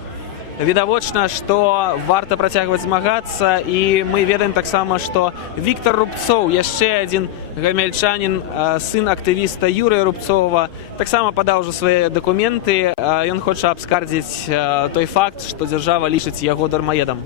відавочна, што варта працягваць змагацца, і мы ведаем таксама, што Віктор Рубцоў, яшчэ адзін гамельчанин, сын актывіста Юрыя Рубцова, таксама падаў ужо свае дакументы. Ён хоча абскардзіць той факт, што дзяржава лічыць яго дармаедам.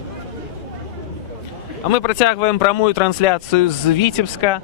А мы працягваем прамую трансляцыю з Віцебска.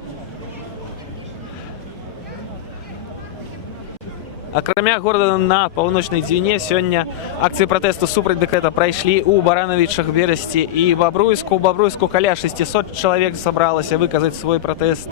Акрамя горада на паўночнай Двіне, сёння акцыі пратэсту супраць дэкрэта прайшлі ў Баранавічах, Берасці і Бабруйску. У Бабруйску каля 600 чалавек сабралася выказаць свой пратэст.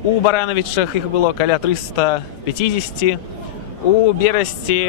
У Баранавічах іх было каля 350. У Берасці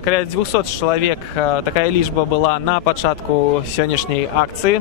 каля 200 чалавек. Такая лічба была на пачатку сённяшняй акцыі.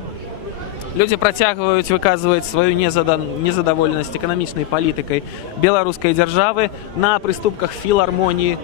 Люди працягваюць выказваць сваю незадаволенасць эканамічнай палітыкай беларускай дзяржавы на прыступках філармоніі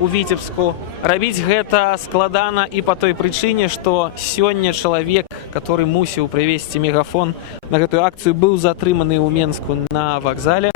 у Віцебску. Рабіць гэта складана і па той прычыне, што сёння чалавек, который мусіў прывезці мегафон на гэтую акцыю, быў затрыманы ў Менску на вакзале.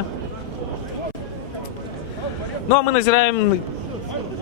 Ну а мы назіраем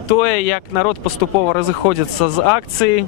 тое, як народ паступова разыходзіцца з акцыі.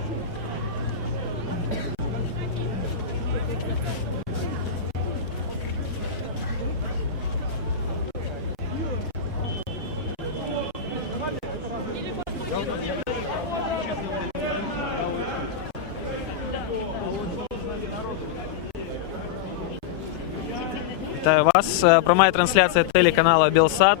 Вітаю вас. Прямая трансляция телеканала Белсат.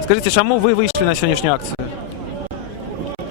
Скажите, чему вы вышли на сегодняшнюю акцию?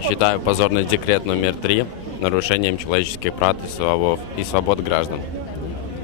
Считаю позорный декрет номер 3 нарушением человеческих прав и свобод граждан.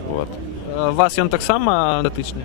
Вот. Вас он так само дотычный?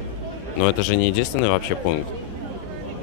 Но это же не единственный вообще пункт.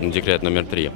Декрет номер 3.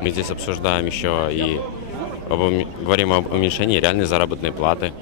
Мы здесь обсуждаем еще и говорим об уменьшении реальной заработной платы.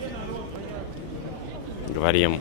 Говорим.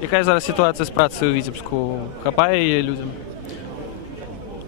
Какая зараз ситуация с працей у Витебску? Хапае людям?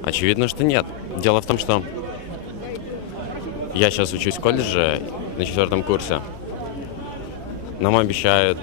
Очевидно, что нет. Дело в том, что я сейчас учусь в колледже на 4 курсе. Нам обещают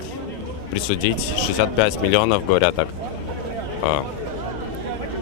присудить 65 миллионов, говорят так,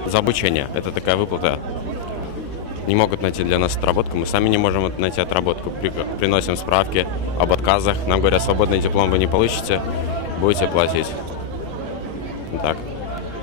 за обучение. Это такая выплата. Не могут найти для нас отработку, мы сами не можем найти отработку. Приносим справки об отказах. Нам говорят, свободный диплом вы не получите, будете платить. Так.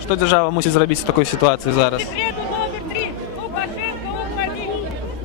Что держава мусить зробить в такой ситуации зараз?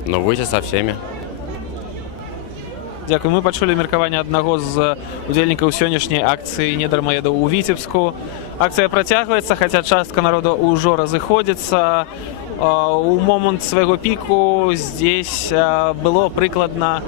Но выйти со всеми. Дякую. Мы почули меркаванне аднаго з удзельнікаў сённяшняй акцыі недармаедаў у Віцебску. Акцыя працягваецца, хаця частка народу ўжо разыходзіцца. У момант свайго піку здесь было прыкладна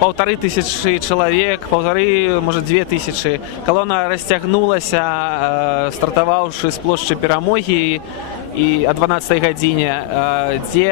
1500 чалавек, может 2000. Колонна расцягнулася, стартаваўшы з плошчы Перамогі і о 12 гадзіне, дзе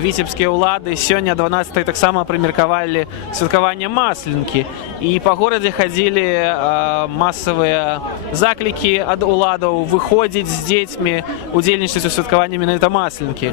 віцебскія ўлады сёння 12 таксама прымеркавалі святкаванне масленкі. І па горадзе хадзілі масавыя заклікі ад уладаў выходзіць з дзецьмі, удзельнічаць у святкаванні менавіта масленкі.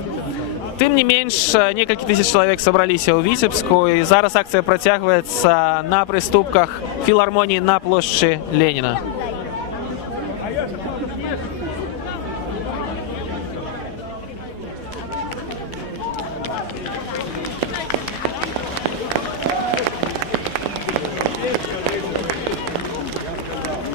Тым не менш, некалькі тысяч чалавек сабраліся ў Віцебску, і зараз акцыя працягваецца на прыступках філармоніі на плошчы Леніна.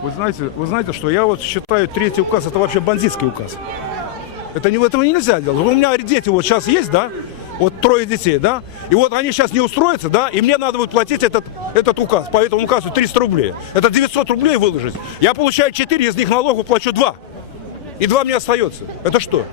Вы знаете, что я вот считаю, 3-й указ это вообще бандитский указ. Этого нельзя делать. У меня дети вот сейчас есть, да, вот 3 детей, да, и вот они сейчас не устроятся, да, и мне надо будет платить этот указ, по этому указу 300 рублей. Это 900 рублей выложить. Я получаю 4, из них налогов плачу 2. И 2 мне остается. Это что?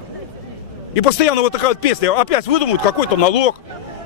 И постоянно вот такая вот песня. Опять выдумают какой-то налог,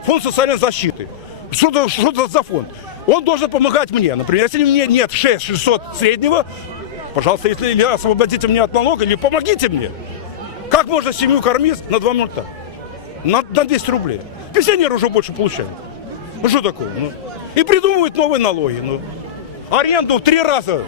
фонд социальной защиты. Что за фонд? Он должен помогать мне. Например, если мне нет 6600 среднего, пожалуйста, если освободите меня от налога, или помогите мне. Как можно семью кормить на 2 минута? На 200 рублей. Пенсионеры уже больше получают. Ну что такое? Ну. И придумывают новые налоги. Ну. Аренду в 3 раза.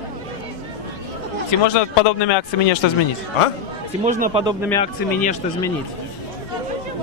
Ці можна подобными акциями нечто изменить? А? Ці можна подобными акциями нечто изменить?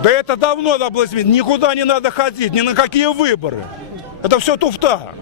Да это давно надо было изменить. Никуда не надо ходить, ни на какие выборы. Это все туфта.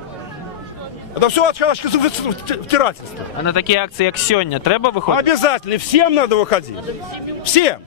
Это все втирательство. А на такие акции, как сегодня, треба выходить? Обязательно. Всем надо выходить. Всем.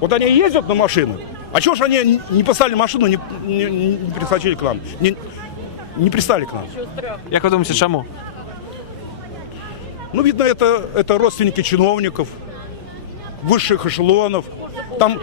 Вот они ездят на машинах. А чего же они не поставили машину, не прискочили к нам? Не пристали к нам? Как вы думаете, чему? Ну, видно, это родственники чиновников, высших эшелонов. Там,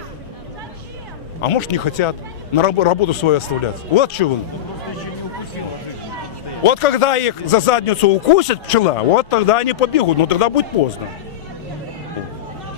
а может, не хотят на работу свою оставляться. Вот что. Вот когда их за задницу укусит пчела, вот тогда они побегут, но тогда будет поздно.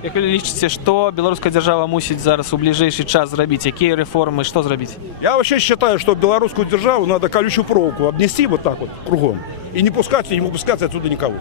Як ви лічыце, што беларуская дзяржава мусіць зараз у бліжэйшы час зрабіць? Якія рэформы, што зрабіць? Я вообще считаю, что белорусскую державу надо колючую проволоку обнести вот так вот кругом и не пускать и не выпускать отсюда никого,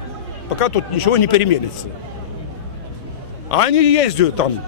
пока тут ничего не переменится. А они ездят там,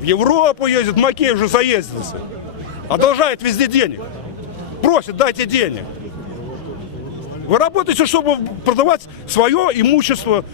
в Европу ездят, Макеев уже заездился, одолжает везде денег, просит, дайте денег. Вы работаете, чтобы продавать свое имущество,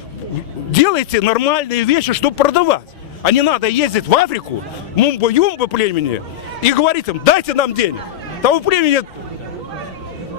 делайте нормальные вещи, чтобы продавать. А не надо ездить в Африку, мумба-юмба племени, и говорить им, дайте нам денег. Того племени,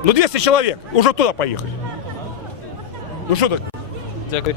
200 человек, уже туда поехали. Ну что так? Дякую.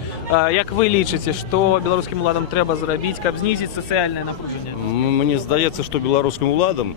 Як ви лічыце, што беларускім уладам трэба зрабіць, каб знізіць сацыяльнае напружанне? Мне здаецца, што беларускім уладам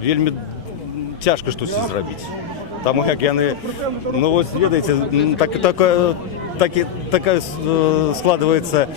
вельмі цяжка штосьці зрабіць. Таму як яны, ну вось ведаеце, такая складывается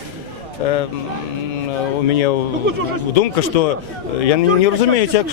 у меня думка, что я не разумею, как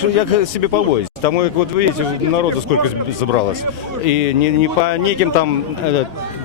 себе поводить. Тому, как вот видите, народу сколько собралось. И не по неким там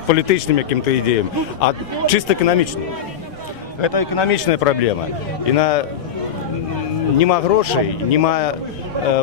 політичним каким-то идеям, а чисто экономичным. Это экономичная проблема. І нема грошей, нема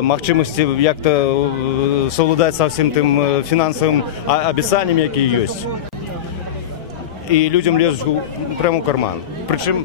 магчимості як-то совладати со всім тим фінансовим обіцянням, які є. І людям лезуть прямо в карман. Причому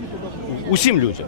усім людям.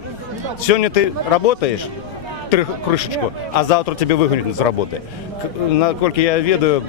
Сьогодні ти працюєш, крышечку, а завтра тебе выгонят с работы. Насколько я ведаю,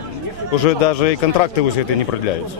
уже даже и контракты вот эти не продляются.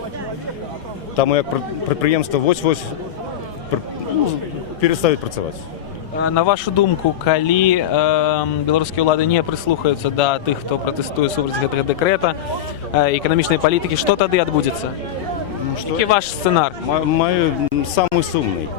Там як підприємство вось-вось перестають працювати. На вашу думку, калі беларускія ўлады не прыслухаюцца да тых, хто пратэстуе супраць гэтага дэкрэта, эканамічнай палітыкі, што тады адбудзецца? Які ваш сцэнар? Мой самый сумный.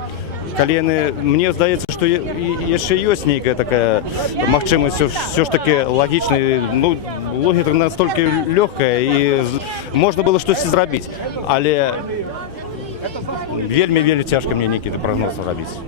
Калі мне здаецца, што яшчэ ёсць нейкая такая магчымасць все ж таки лагічнай, ну, логіка настолькі лёгкая і можна было штосьці зрабіць, але вельмі цяжка мне нейкі прагноз рабіць.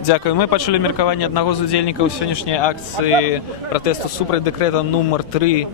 Дзякую. Мы пачулі меркаванне аднаго з удзельнікаў сённяшняй акцыі пратэсту супраць дэкрэта нумар 3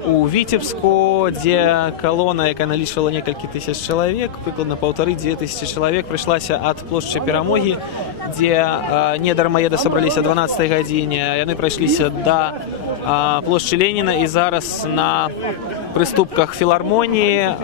у Віцебску, дзе калона, якая налічвала некалькі тысяч чалавек, прыкладна 1500-2000 чалавек, прыйшлася ад плошчы Перамогі, дзе недармаеды сабраліся 12 гадзіне. Яны прайшліся да плошчы Леніна і зараз на прыступках філармоніі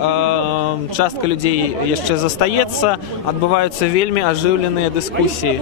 частка людзей яшчэ застаецца, адбываюцца вельмі ажыўленыя дыскусіі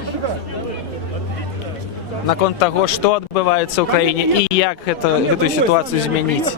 наконт таго, што адбываецца ў краіне і як гэтую сітуацыю змяніць.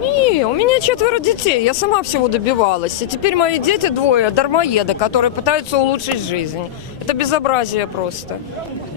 Не, у меня 4 детей, я сама всего добивалась. И теперь мои дети 2 дармоеды, которые пытаются улучшить жизнь. Это безобразие просто.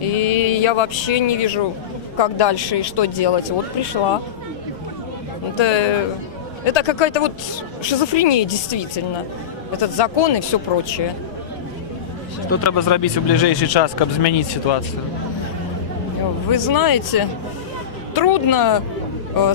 И я вообще не вижу, как дальше и что делать. Вот пришла. Это какая-то вот шизофрения действительно. Этот закон и все прочее. Что треба зрабіць у ближайший час, каб змяніць ситуацию? Вы знаете, трудно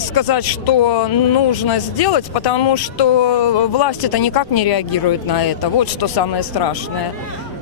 сказать, что нужно сделать, потому что власти-то никак не реагируют на это. Вот что самое страшное.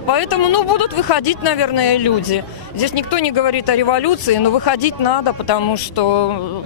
Поэтому, будут выходить, наверное, люди. Здесь никто не говорит о революции, но выходить надо, потому что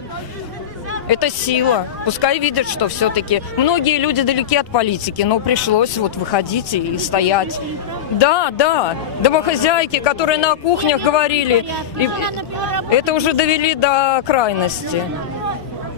это сила. Пускай видят, что все-таки многие люди далеки от политики, но пришлось вот выходить и стоять. Да, домохозяйки, которые на кухнях говорили, и это уже довели до крайности.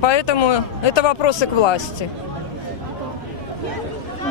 Поэтому это вопросы к власти.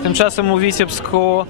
Тим часом у Віцебску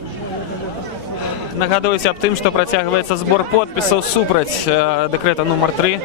нагадуюць аб тым, што працягваецца збор подпісаў супраць дэкрэта нумар 3.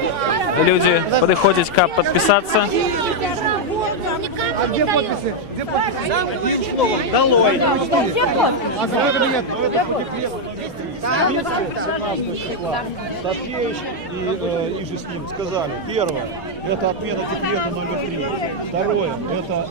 Людзі падыходзяць, каб падпісацца. А где подписи? Где подписи? Долой. Статкевич и же с ним сказали: первое – это отмена декрета номер 3. Второе – это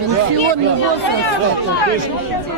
пенсионный возраст. То есть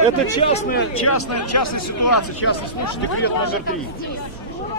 это частная ситуация, частный случай, декрет номер 3.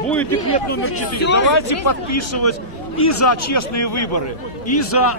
Будет декрет номер 4. Давайте подписывать и за честные выборы, и за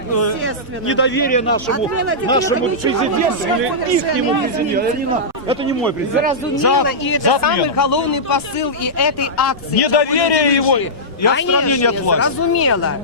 недоверие нашему президенту или их нему президенту. Это не мой президент. Зразумела, и это самый головный посыл и этой акции. Недоверие его и отстранение от власти. Разумела.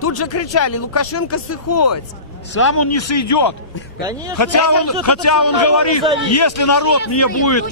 Тут же кричали: Лукашенко, сыходь. Сам он не сойдет. Конечно. Хотя он говорит: если народ мне будет,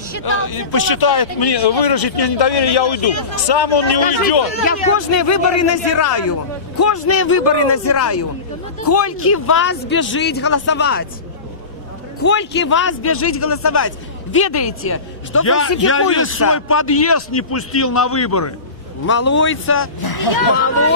посчитает, выразит мне недоверие, я уйду. Сам он не уйдет. Я кожные выборы назираю. Кольки вас бежить голосовать? Ведаете, что фальсификуется? Я весь свой подъезд не пустил на выборы. Малуется.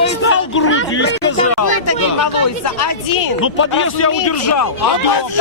Стал грудью и сказал. Это не малуется, один. Ну, подъезд я удержал. А дом?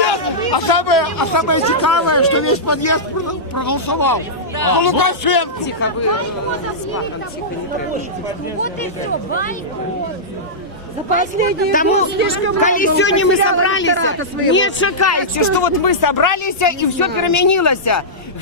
А самое цікавое, что весь подъезд проголосовал. Лукашенко. Тихо, вы с махом, тихо, не требуйте. Вот и все, байкот. Тому, коли сегодня мы собрались, не чекайте, что вот мы собрались и все переменилось.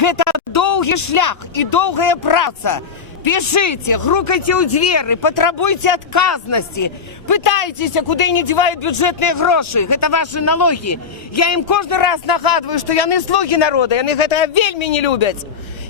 Это доўгі доўгі шлях і доўгая праца. Пишите, грукайте у двери, потребуйте отказности. Пытайтесь, куда не девают бюджетные гроши. Это ваши налоги. Я им каждый раз нагадываю, что яны слуги народа. Яны это вельми не любят.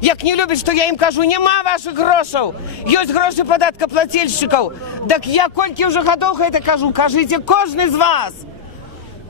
Як не любят, что я им кажу, нема ваших грошей. Есть гроши податкоплательщиков. Так я кольки уже годов это кажу. Кажите, каждый из вас.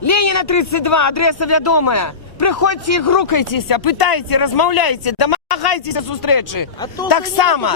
Ленина 32, адреса вядомая. Приходите и грукайтесь, пытайте, размовляйте, домагайтесь сустрэчы. Так само.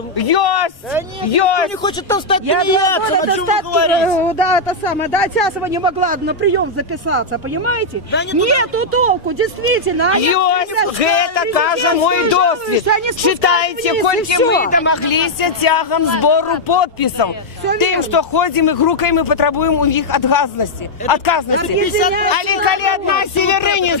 Ёсть! Никто не хочет там стать меняться, о чем вы говорите? Да, это самое. Да, Тясова не могла на прием записаться, понимаете? Нету толку, действительно. Ёсть! Это кажа мой досвід. Читайте, кольки мы домоглися тягом сбору подписов. Тем, что ходим и грукаем и потребуем у них отказности. Але коли одна северинец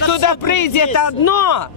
туда прийде, это одно.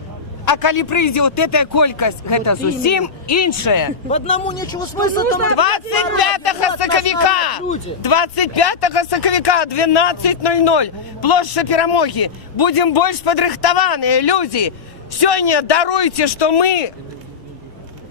А коли прийде вот эта колькость, это зусім іншее. По одному ничего смысла там. 25 соковика, 25 соковика, 12:00, площадь Перемоги. Будем больше подрыхтованные люди. Сегодня даруйте, что мы,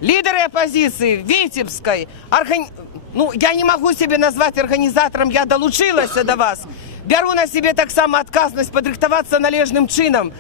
лидеры оппозиции Витебской, ну, я не могу себя назвать организатором, я долучилась до вас. Беру на себе так само отказность подрыхтоваться належным чином.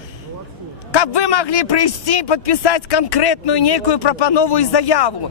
Как вы могли прийти, подписать конкретную некую пропановую заяву.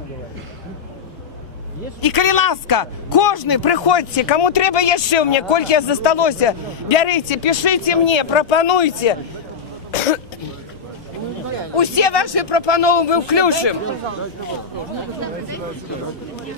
І коли ласка, кожний приходьте, кому треба ще у мене, кольки я засталося, берите, пишите мне, пропонуйте. Усе ваши пропановы мы включим.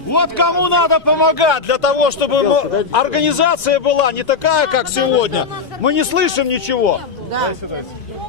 Вот кому надо помогать для того, чтобы организация была не такая, как сегодня. Мы не слышим ничего.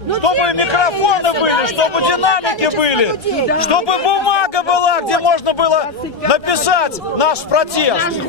Чтобы микрофоны были, чтобы динамики были, чтобы бумага была, где можно было написать наш протест.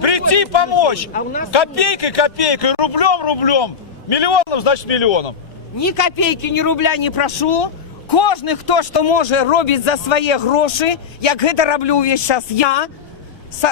Прийти помочь. Копейкой, рублем, миллионом, значит миллионом. Ні копейки, ні рубля не прошу. Кожний, хто що може, робить за свої гроші, як це роблю весь час я,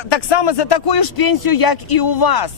так само за таку ж пенсію, як і у вас.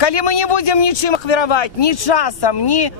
Коли ми не будемо нічим ахвірувати, ні часом, ні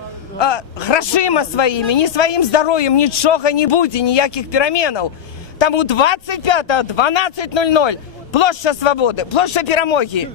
грошима своїми, ні своїм здоров'ям, нічого не буде, ніяких переменів. Тому 25-го, 12:00, площадь Свободи, площадь Перемоги.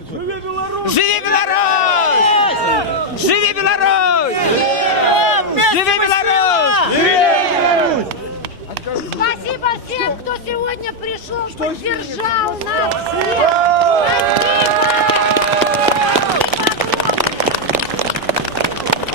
Живи Беларусь! Живи Беларусь! Живи Беларусь! Спасибо всем, кто сегодня пришел, поддержал нас.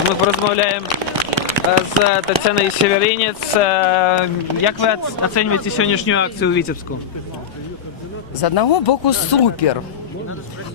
Ми порозмовляємо з Тетяною Северинець. Як ви оцінюєте сьогоднішню акцію у Вітебську? З одного боку супер,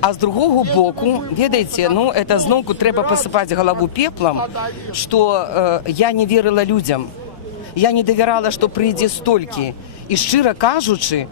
а з другого боку, ведаете, ну, это знову треба посипати голову пеплом, що я не вірила людям. Я не довіряла, що прийде стільки. І щиро кажучи,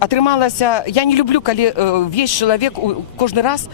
атрымалася, я не люблю, коли весь чоловік кожен раз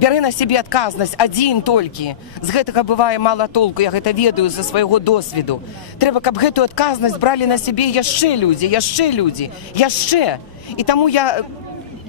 бярэ на себе адказнасць адзін толькі. З гэтага бывае мала толку, я гэта ведаю за свайго досведу. Трэба, каб гэтую адказнасць бралі на себе яшчэ людзі. І таму я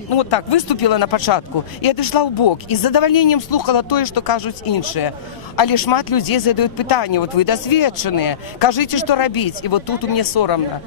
вот так выступила на пачатку і адышла ў бок і з задавальненнем слухала тое, што кажуць іншыя. Але шмат людзей задаюць пытанне, вот вы дасведчаныя, кажыце, што рабіць. І вот тут у мне сорамна,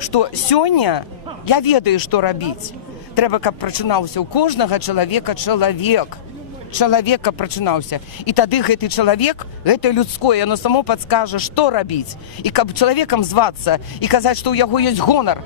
што сёння я ведаю, што рабіць. Трэба, каб прачынаўся ў кожнага чалавека чалавек, каб прачынаўся. І тады гэты чалавек, гэта людское, яно само падскажа, што рабіць. І каб чалавекам звацца і казаць, што ў яго ёсць гонар,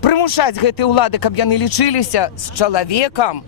прымушаць гэтыя ўлады, каб яны лічыліся з чалавекам,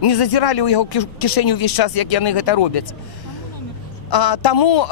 не зазіралі ў яго кішэню ўвесь час, як яны гэта робяць. Таму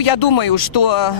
я думаю, што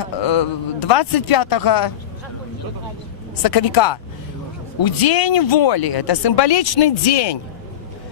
25 сакавіка, у Дзень волі, это сімвалічны дзень,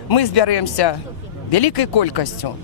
мы збяремся вялікай колькасцю.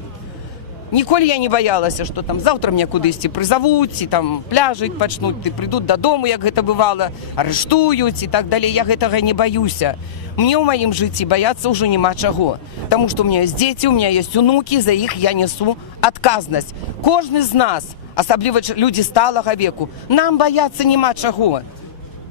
Ніколі я не баялася, што там заўтра мне кудысьці прызавуць, і там пляжыць пачнуць, і прыйдуць дадому, як гэта бывала, арыштуюць і так далей. Я гэтага не баюся. Мне ў маім жыцці баяцца ўжо няма чаго. Таму што ў меня ёсць дзеці, у меня ёсць унукі, за іх я несу адказнасць. Кожны з нас, асабліва людзі сталага веку, нам баяцца няма чаго.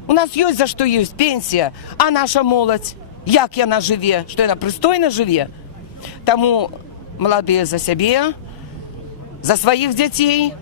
У нас ёсць за што ёсць пенсія, а наша моладзь, як яна жыве, што яна прыстойна жыве. Таму маладыя за сябе, за сваіх дзяцей,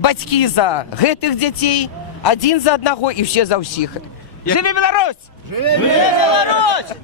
бацькі за гэтых дзяцей, адзін за аднаго і ўсе за ўсіх. Жыве Беларусь! Жыве Беларусь!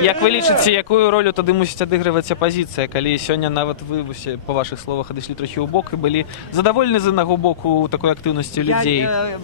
Як вы лічыце, якую ролю тады мусіць адыгрываць апазіцыя, калі сёння нават вы, па вашых словах, адышлі трохі ў бок і былі задавольны з аднаго боку такой актыўнасцю людзей? Я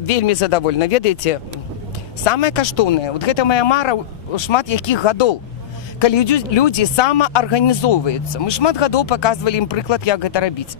вельмі задавольна. Ведаеце, самае каштоўнае, вот гэта моя мара шмат якіх гадоў, калі людзі самаарганізоўваюцца. Мы шмат гадоў паказвалі ім прыклад, як гэта рабіць.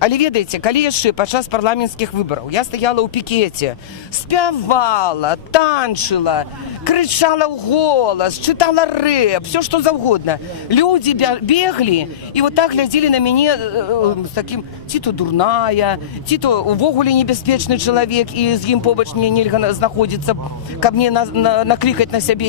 Але ведаеце, калі яшчэ падчас парламенцкіх выбараў я стаяла ў пікеце, спявала, танчыла, крычала ў голас, чытала рэп, все што заўгодна. Людзі беглі і вот так глядзелі на мяне з такім, ці то дурная, ці то увогуле небяспечны чалавек і з ім побач мне нельга знаходзіцца, каб мне наклікаць на сябе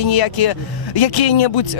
якія-небудзь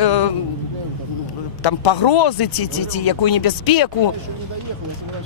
там пагрозы ці якую небяспеку.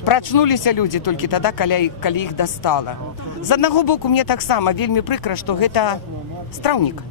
Прачнуліся людзі толькі тада, калі іх дастала. З аднаго боку, мне таксама вельмі прыкра, што гэта страўнік.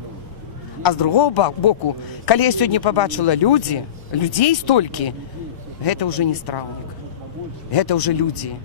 А з другого боку, калі я сёння пабачыла людзей столькі, гэта ўжо не страўнік. Гэта ўжо людзі.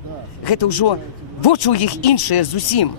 Гэта ўжо вочы ў іх іншыя зусім.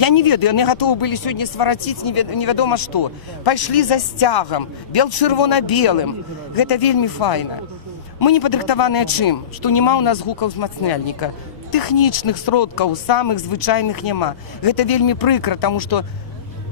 Я не ведаю, яны гатовы былі сёння свараціць невядома што. Пайшлі за сцягам, бел-чырвона-белым. Гэта вельмі файна. Мы не падрыхтаваныя чым, што няма ў нас гукаў узмацняльніка. Тэхнічных сродкаў, самых звычайных няма. Гэта вельмі прыкра, таму што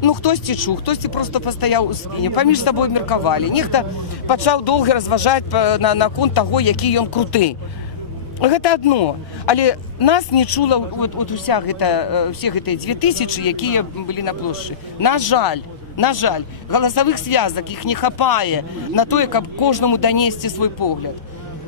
хтосьці чуў, хтосьці проста пастаяў у спіне, паміж сабой меркавалі. Нехта пачаў доўга разважаць наконт таго, які ён круты. Гэта адно. Але нас не чула усе гэтыя 2000, якія былі на плошчы. На жаль, галасавых звязак іх не хапае на тое, каб кожнаму данесці свой погляд.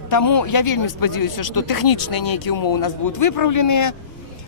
Таму я вельмі спадзяюся, што тэхнічныя нейкія ўмовы у нас будуць выпраўленыя.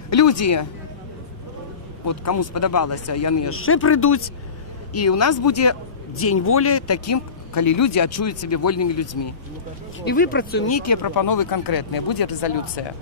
Людзі, каму спадабалася, яны яшчэ прыйдуць, і ў нас будзе дзень волі такім, калі людзі адчуюць сябе вольнымі людзьмі. І выпрацуем нейкія прапановы канкрэтныя, будзе рэзалюцыя.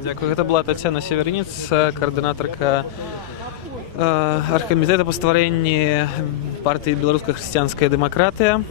Дзякую. Гэта была Тацяна Северніц, каардынатарка аргкамітэта па стварэнні партыі «Беларуская хрысціянская дэмакратыя».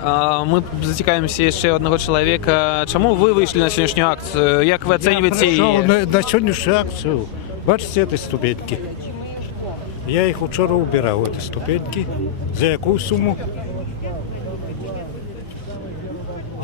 Мы зацікавімся яшчэ аднаго чалавека. Чаму вы выйшлі на сённяшнюю акцыю? Як вы ацэньваеце яе? На сённяшнюю акцию. Бачите эти ступеньки? Я их вчера убирал, эти ступеньки. За какую сумму?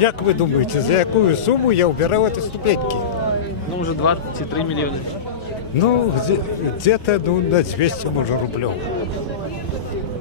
Як вы думаете, за какую сумму я убирал эти ступеньки? Уже 23 миллиона. Где-то на 200, может, рублей.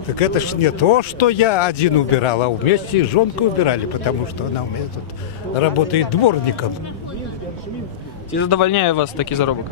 Так это ж не то, что я один убирал, а вместе с жонкой убирали, потому что она у меня тут работает дворником. Ці задовольняє вас такий заробок?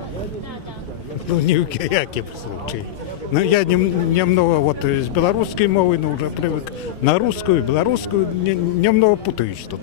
Ни в каком случае. Я немного с белорусской мовой, но уже привык на русскую, белорусскую, немного путаюсь тут.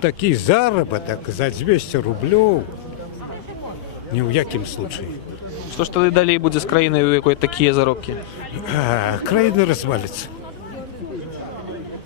Такий заработок за 200 рублей ни в каком случае. Што ж тады далей будзе з краінай, у якой такія заробкі? Краіна развалится.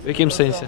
В якім сэнсе?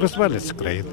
Развалится краіна.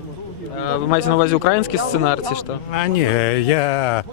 Вы маеце на увазе украінскі сцэнар, ці што? Не, я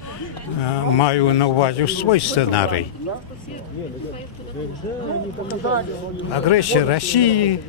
маю на увазе свой сценарий. Агрессия России.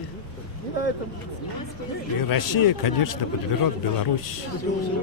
И Россия, конечно, подберет Беларусь.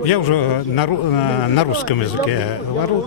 Я уже на русском языке говорю.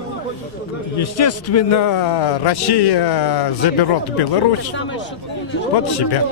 Естественно, Россия заберет Беларусь под себя.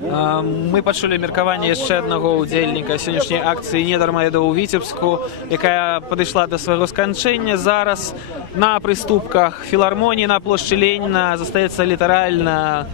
Мы пачулі меркаванне яшчэ аднаго ўдзельніка сённяшняй акцыі «Недармаеда» ў Віцебску, якая падышла да свайго сканчэння. Зараз на прыступках філармоніі на плошчы Леніна застаецца літаральна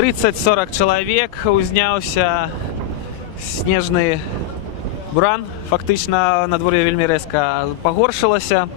30-40 чалавек. Узняўся снежны буран. Фактычна надвор'е вельмі рэзка пагоршылася.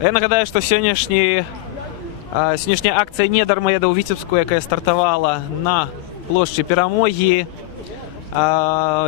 Я нагадаю, што сённяшняя акцыя «Недармаеда» ў Віцебску, якая стартавала на плошчы Перамогі.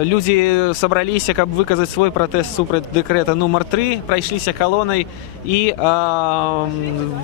Людзі сабраліся, каб выказаць свой пратэст супраць дэкрэта нумар 3, прайшліся калонай, і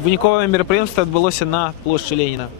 выніковае мерапрыемства адбылося на плошчы Леніна.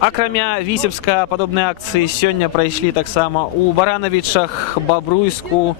Акрамя Віцебска, падобныя акцыі сёння прайшлі таксама ў Баранавічах, Бабруйску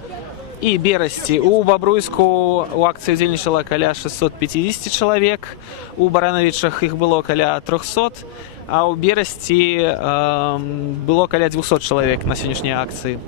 і Берасці. У Бабруйску у акцыі удзельнічала каля 650 чалавек, у Баранавічах іх было каля 300. а ў Берасці было каля 200 чалавек на сённяшняй акцыі.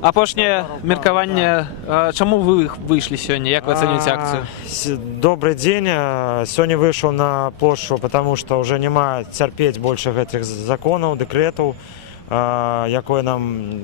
Апошняе меркаванне, чаму вы выйшлі сёння, як вы ацэньваеце акцыю? Добрый день. Сегодня вышел на площадь, потому что уже нема терпеть больше этих законов, декретов, якое нам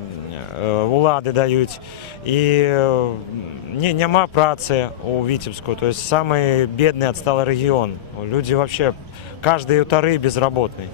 улады дают. И нема працы у Витебску, то есть самый бедный отсталый регион. Люди вообще, каждый второй безработный.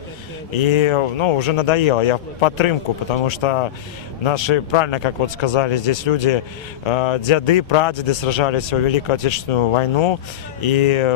И уже надоело, я в подтримку, потому что наши, правильно, как вот сказали, здесь люди, деды, прадеды сражались в Великую Отечественную войну и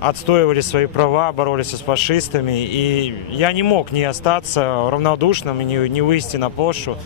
отстаивали свои права, боролись с фашистами. И я не мог не остаться равнодушным и не выйти на площадь,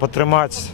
подтримать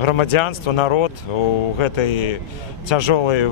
громадянство, народ в этой тяжелые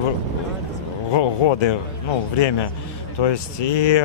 годы, время. То есть и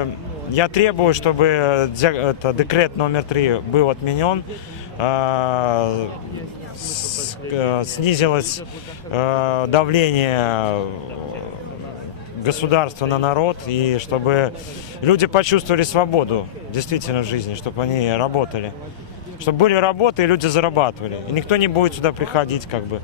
я требую, чтобы декрет номер 3 был отменен, снизилось давление государства на народ, и чтобы люди почувствовали свободу действительно в жизни, чтобы они работали. Чтобы были работы, и люди зарабатывали. И никто не будет сюда приходить, как бы.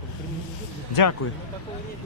Дякую.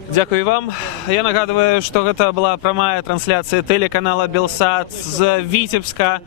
Дякую вам. Я нагадываю, что это была прямая трансляция телеканала Белсат з Витебска,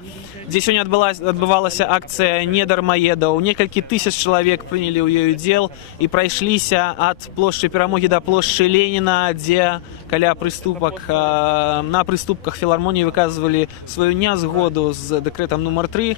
где сегодня отбывалась акция недармоедов. Некалькі тысяч человек приняли у ее удел и прошлися от площади Перамоги до площади Ленина, где каля приступок, на приступках филармонии выказывали свою нязгоду с декретом номер 3.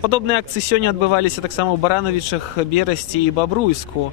Подобные акции сегодня отбывались так само в Барановичах, Берасти и Бобруйску.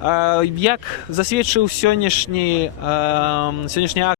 Як засведчыў сённяшняя